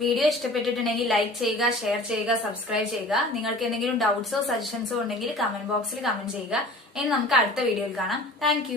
വീഡിയോ ഇഷ്ടപ്പെട്ടിട്ടുണ്ടെങ്കിൽ ലൈക്ക് ചെയ്യുക, ഷെയർ ചെയ്യുക, സബ്സ്ക്രൈബ് ചെയ്യുക. നിങ്ങൾക്ക് എന്തെങ്കിലും ഡൗട്ട്സോ സജഷൻസോ ഉണ്ടെങ്കിൽ കമന്റ് ബോക്സിൽ കമന്റ് ചെയ്യുക. ഇനി നമുക്ക് അടുത്ത വീഡിയോയിൽ കാണാം. താങ്ക്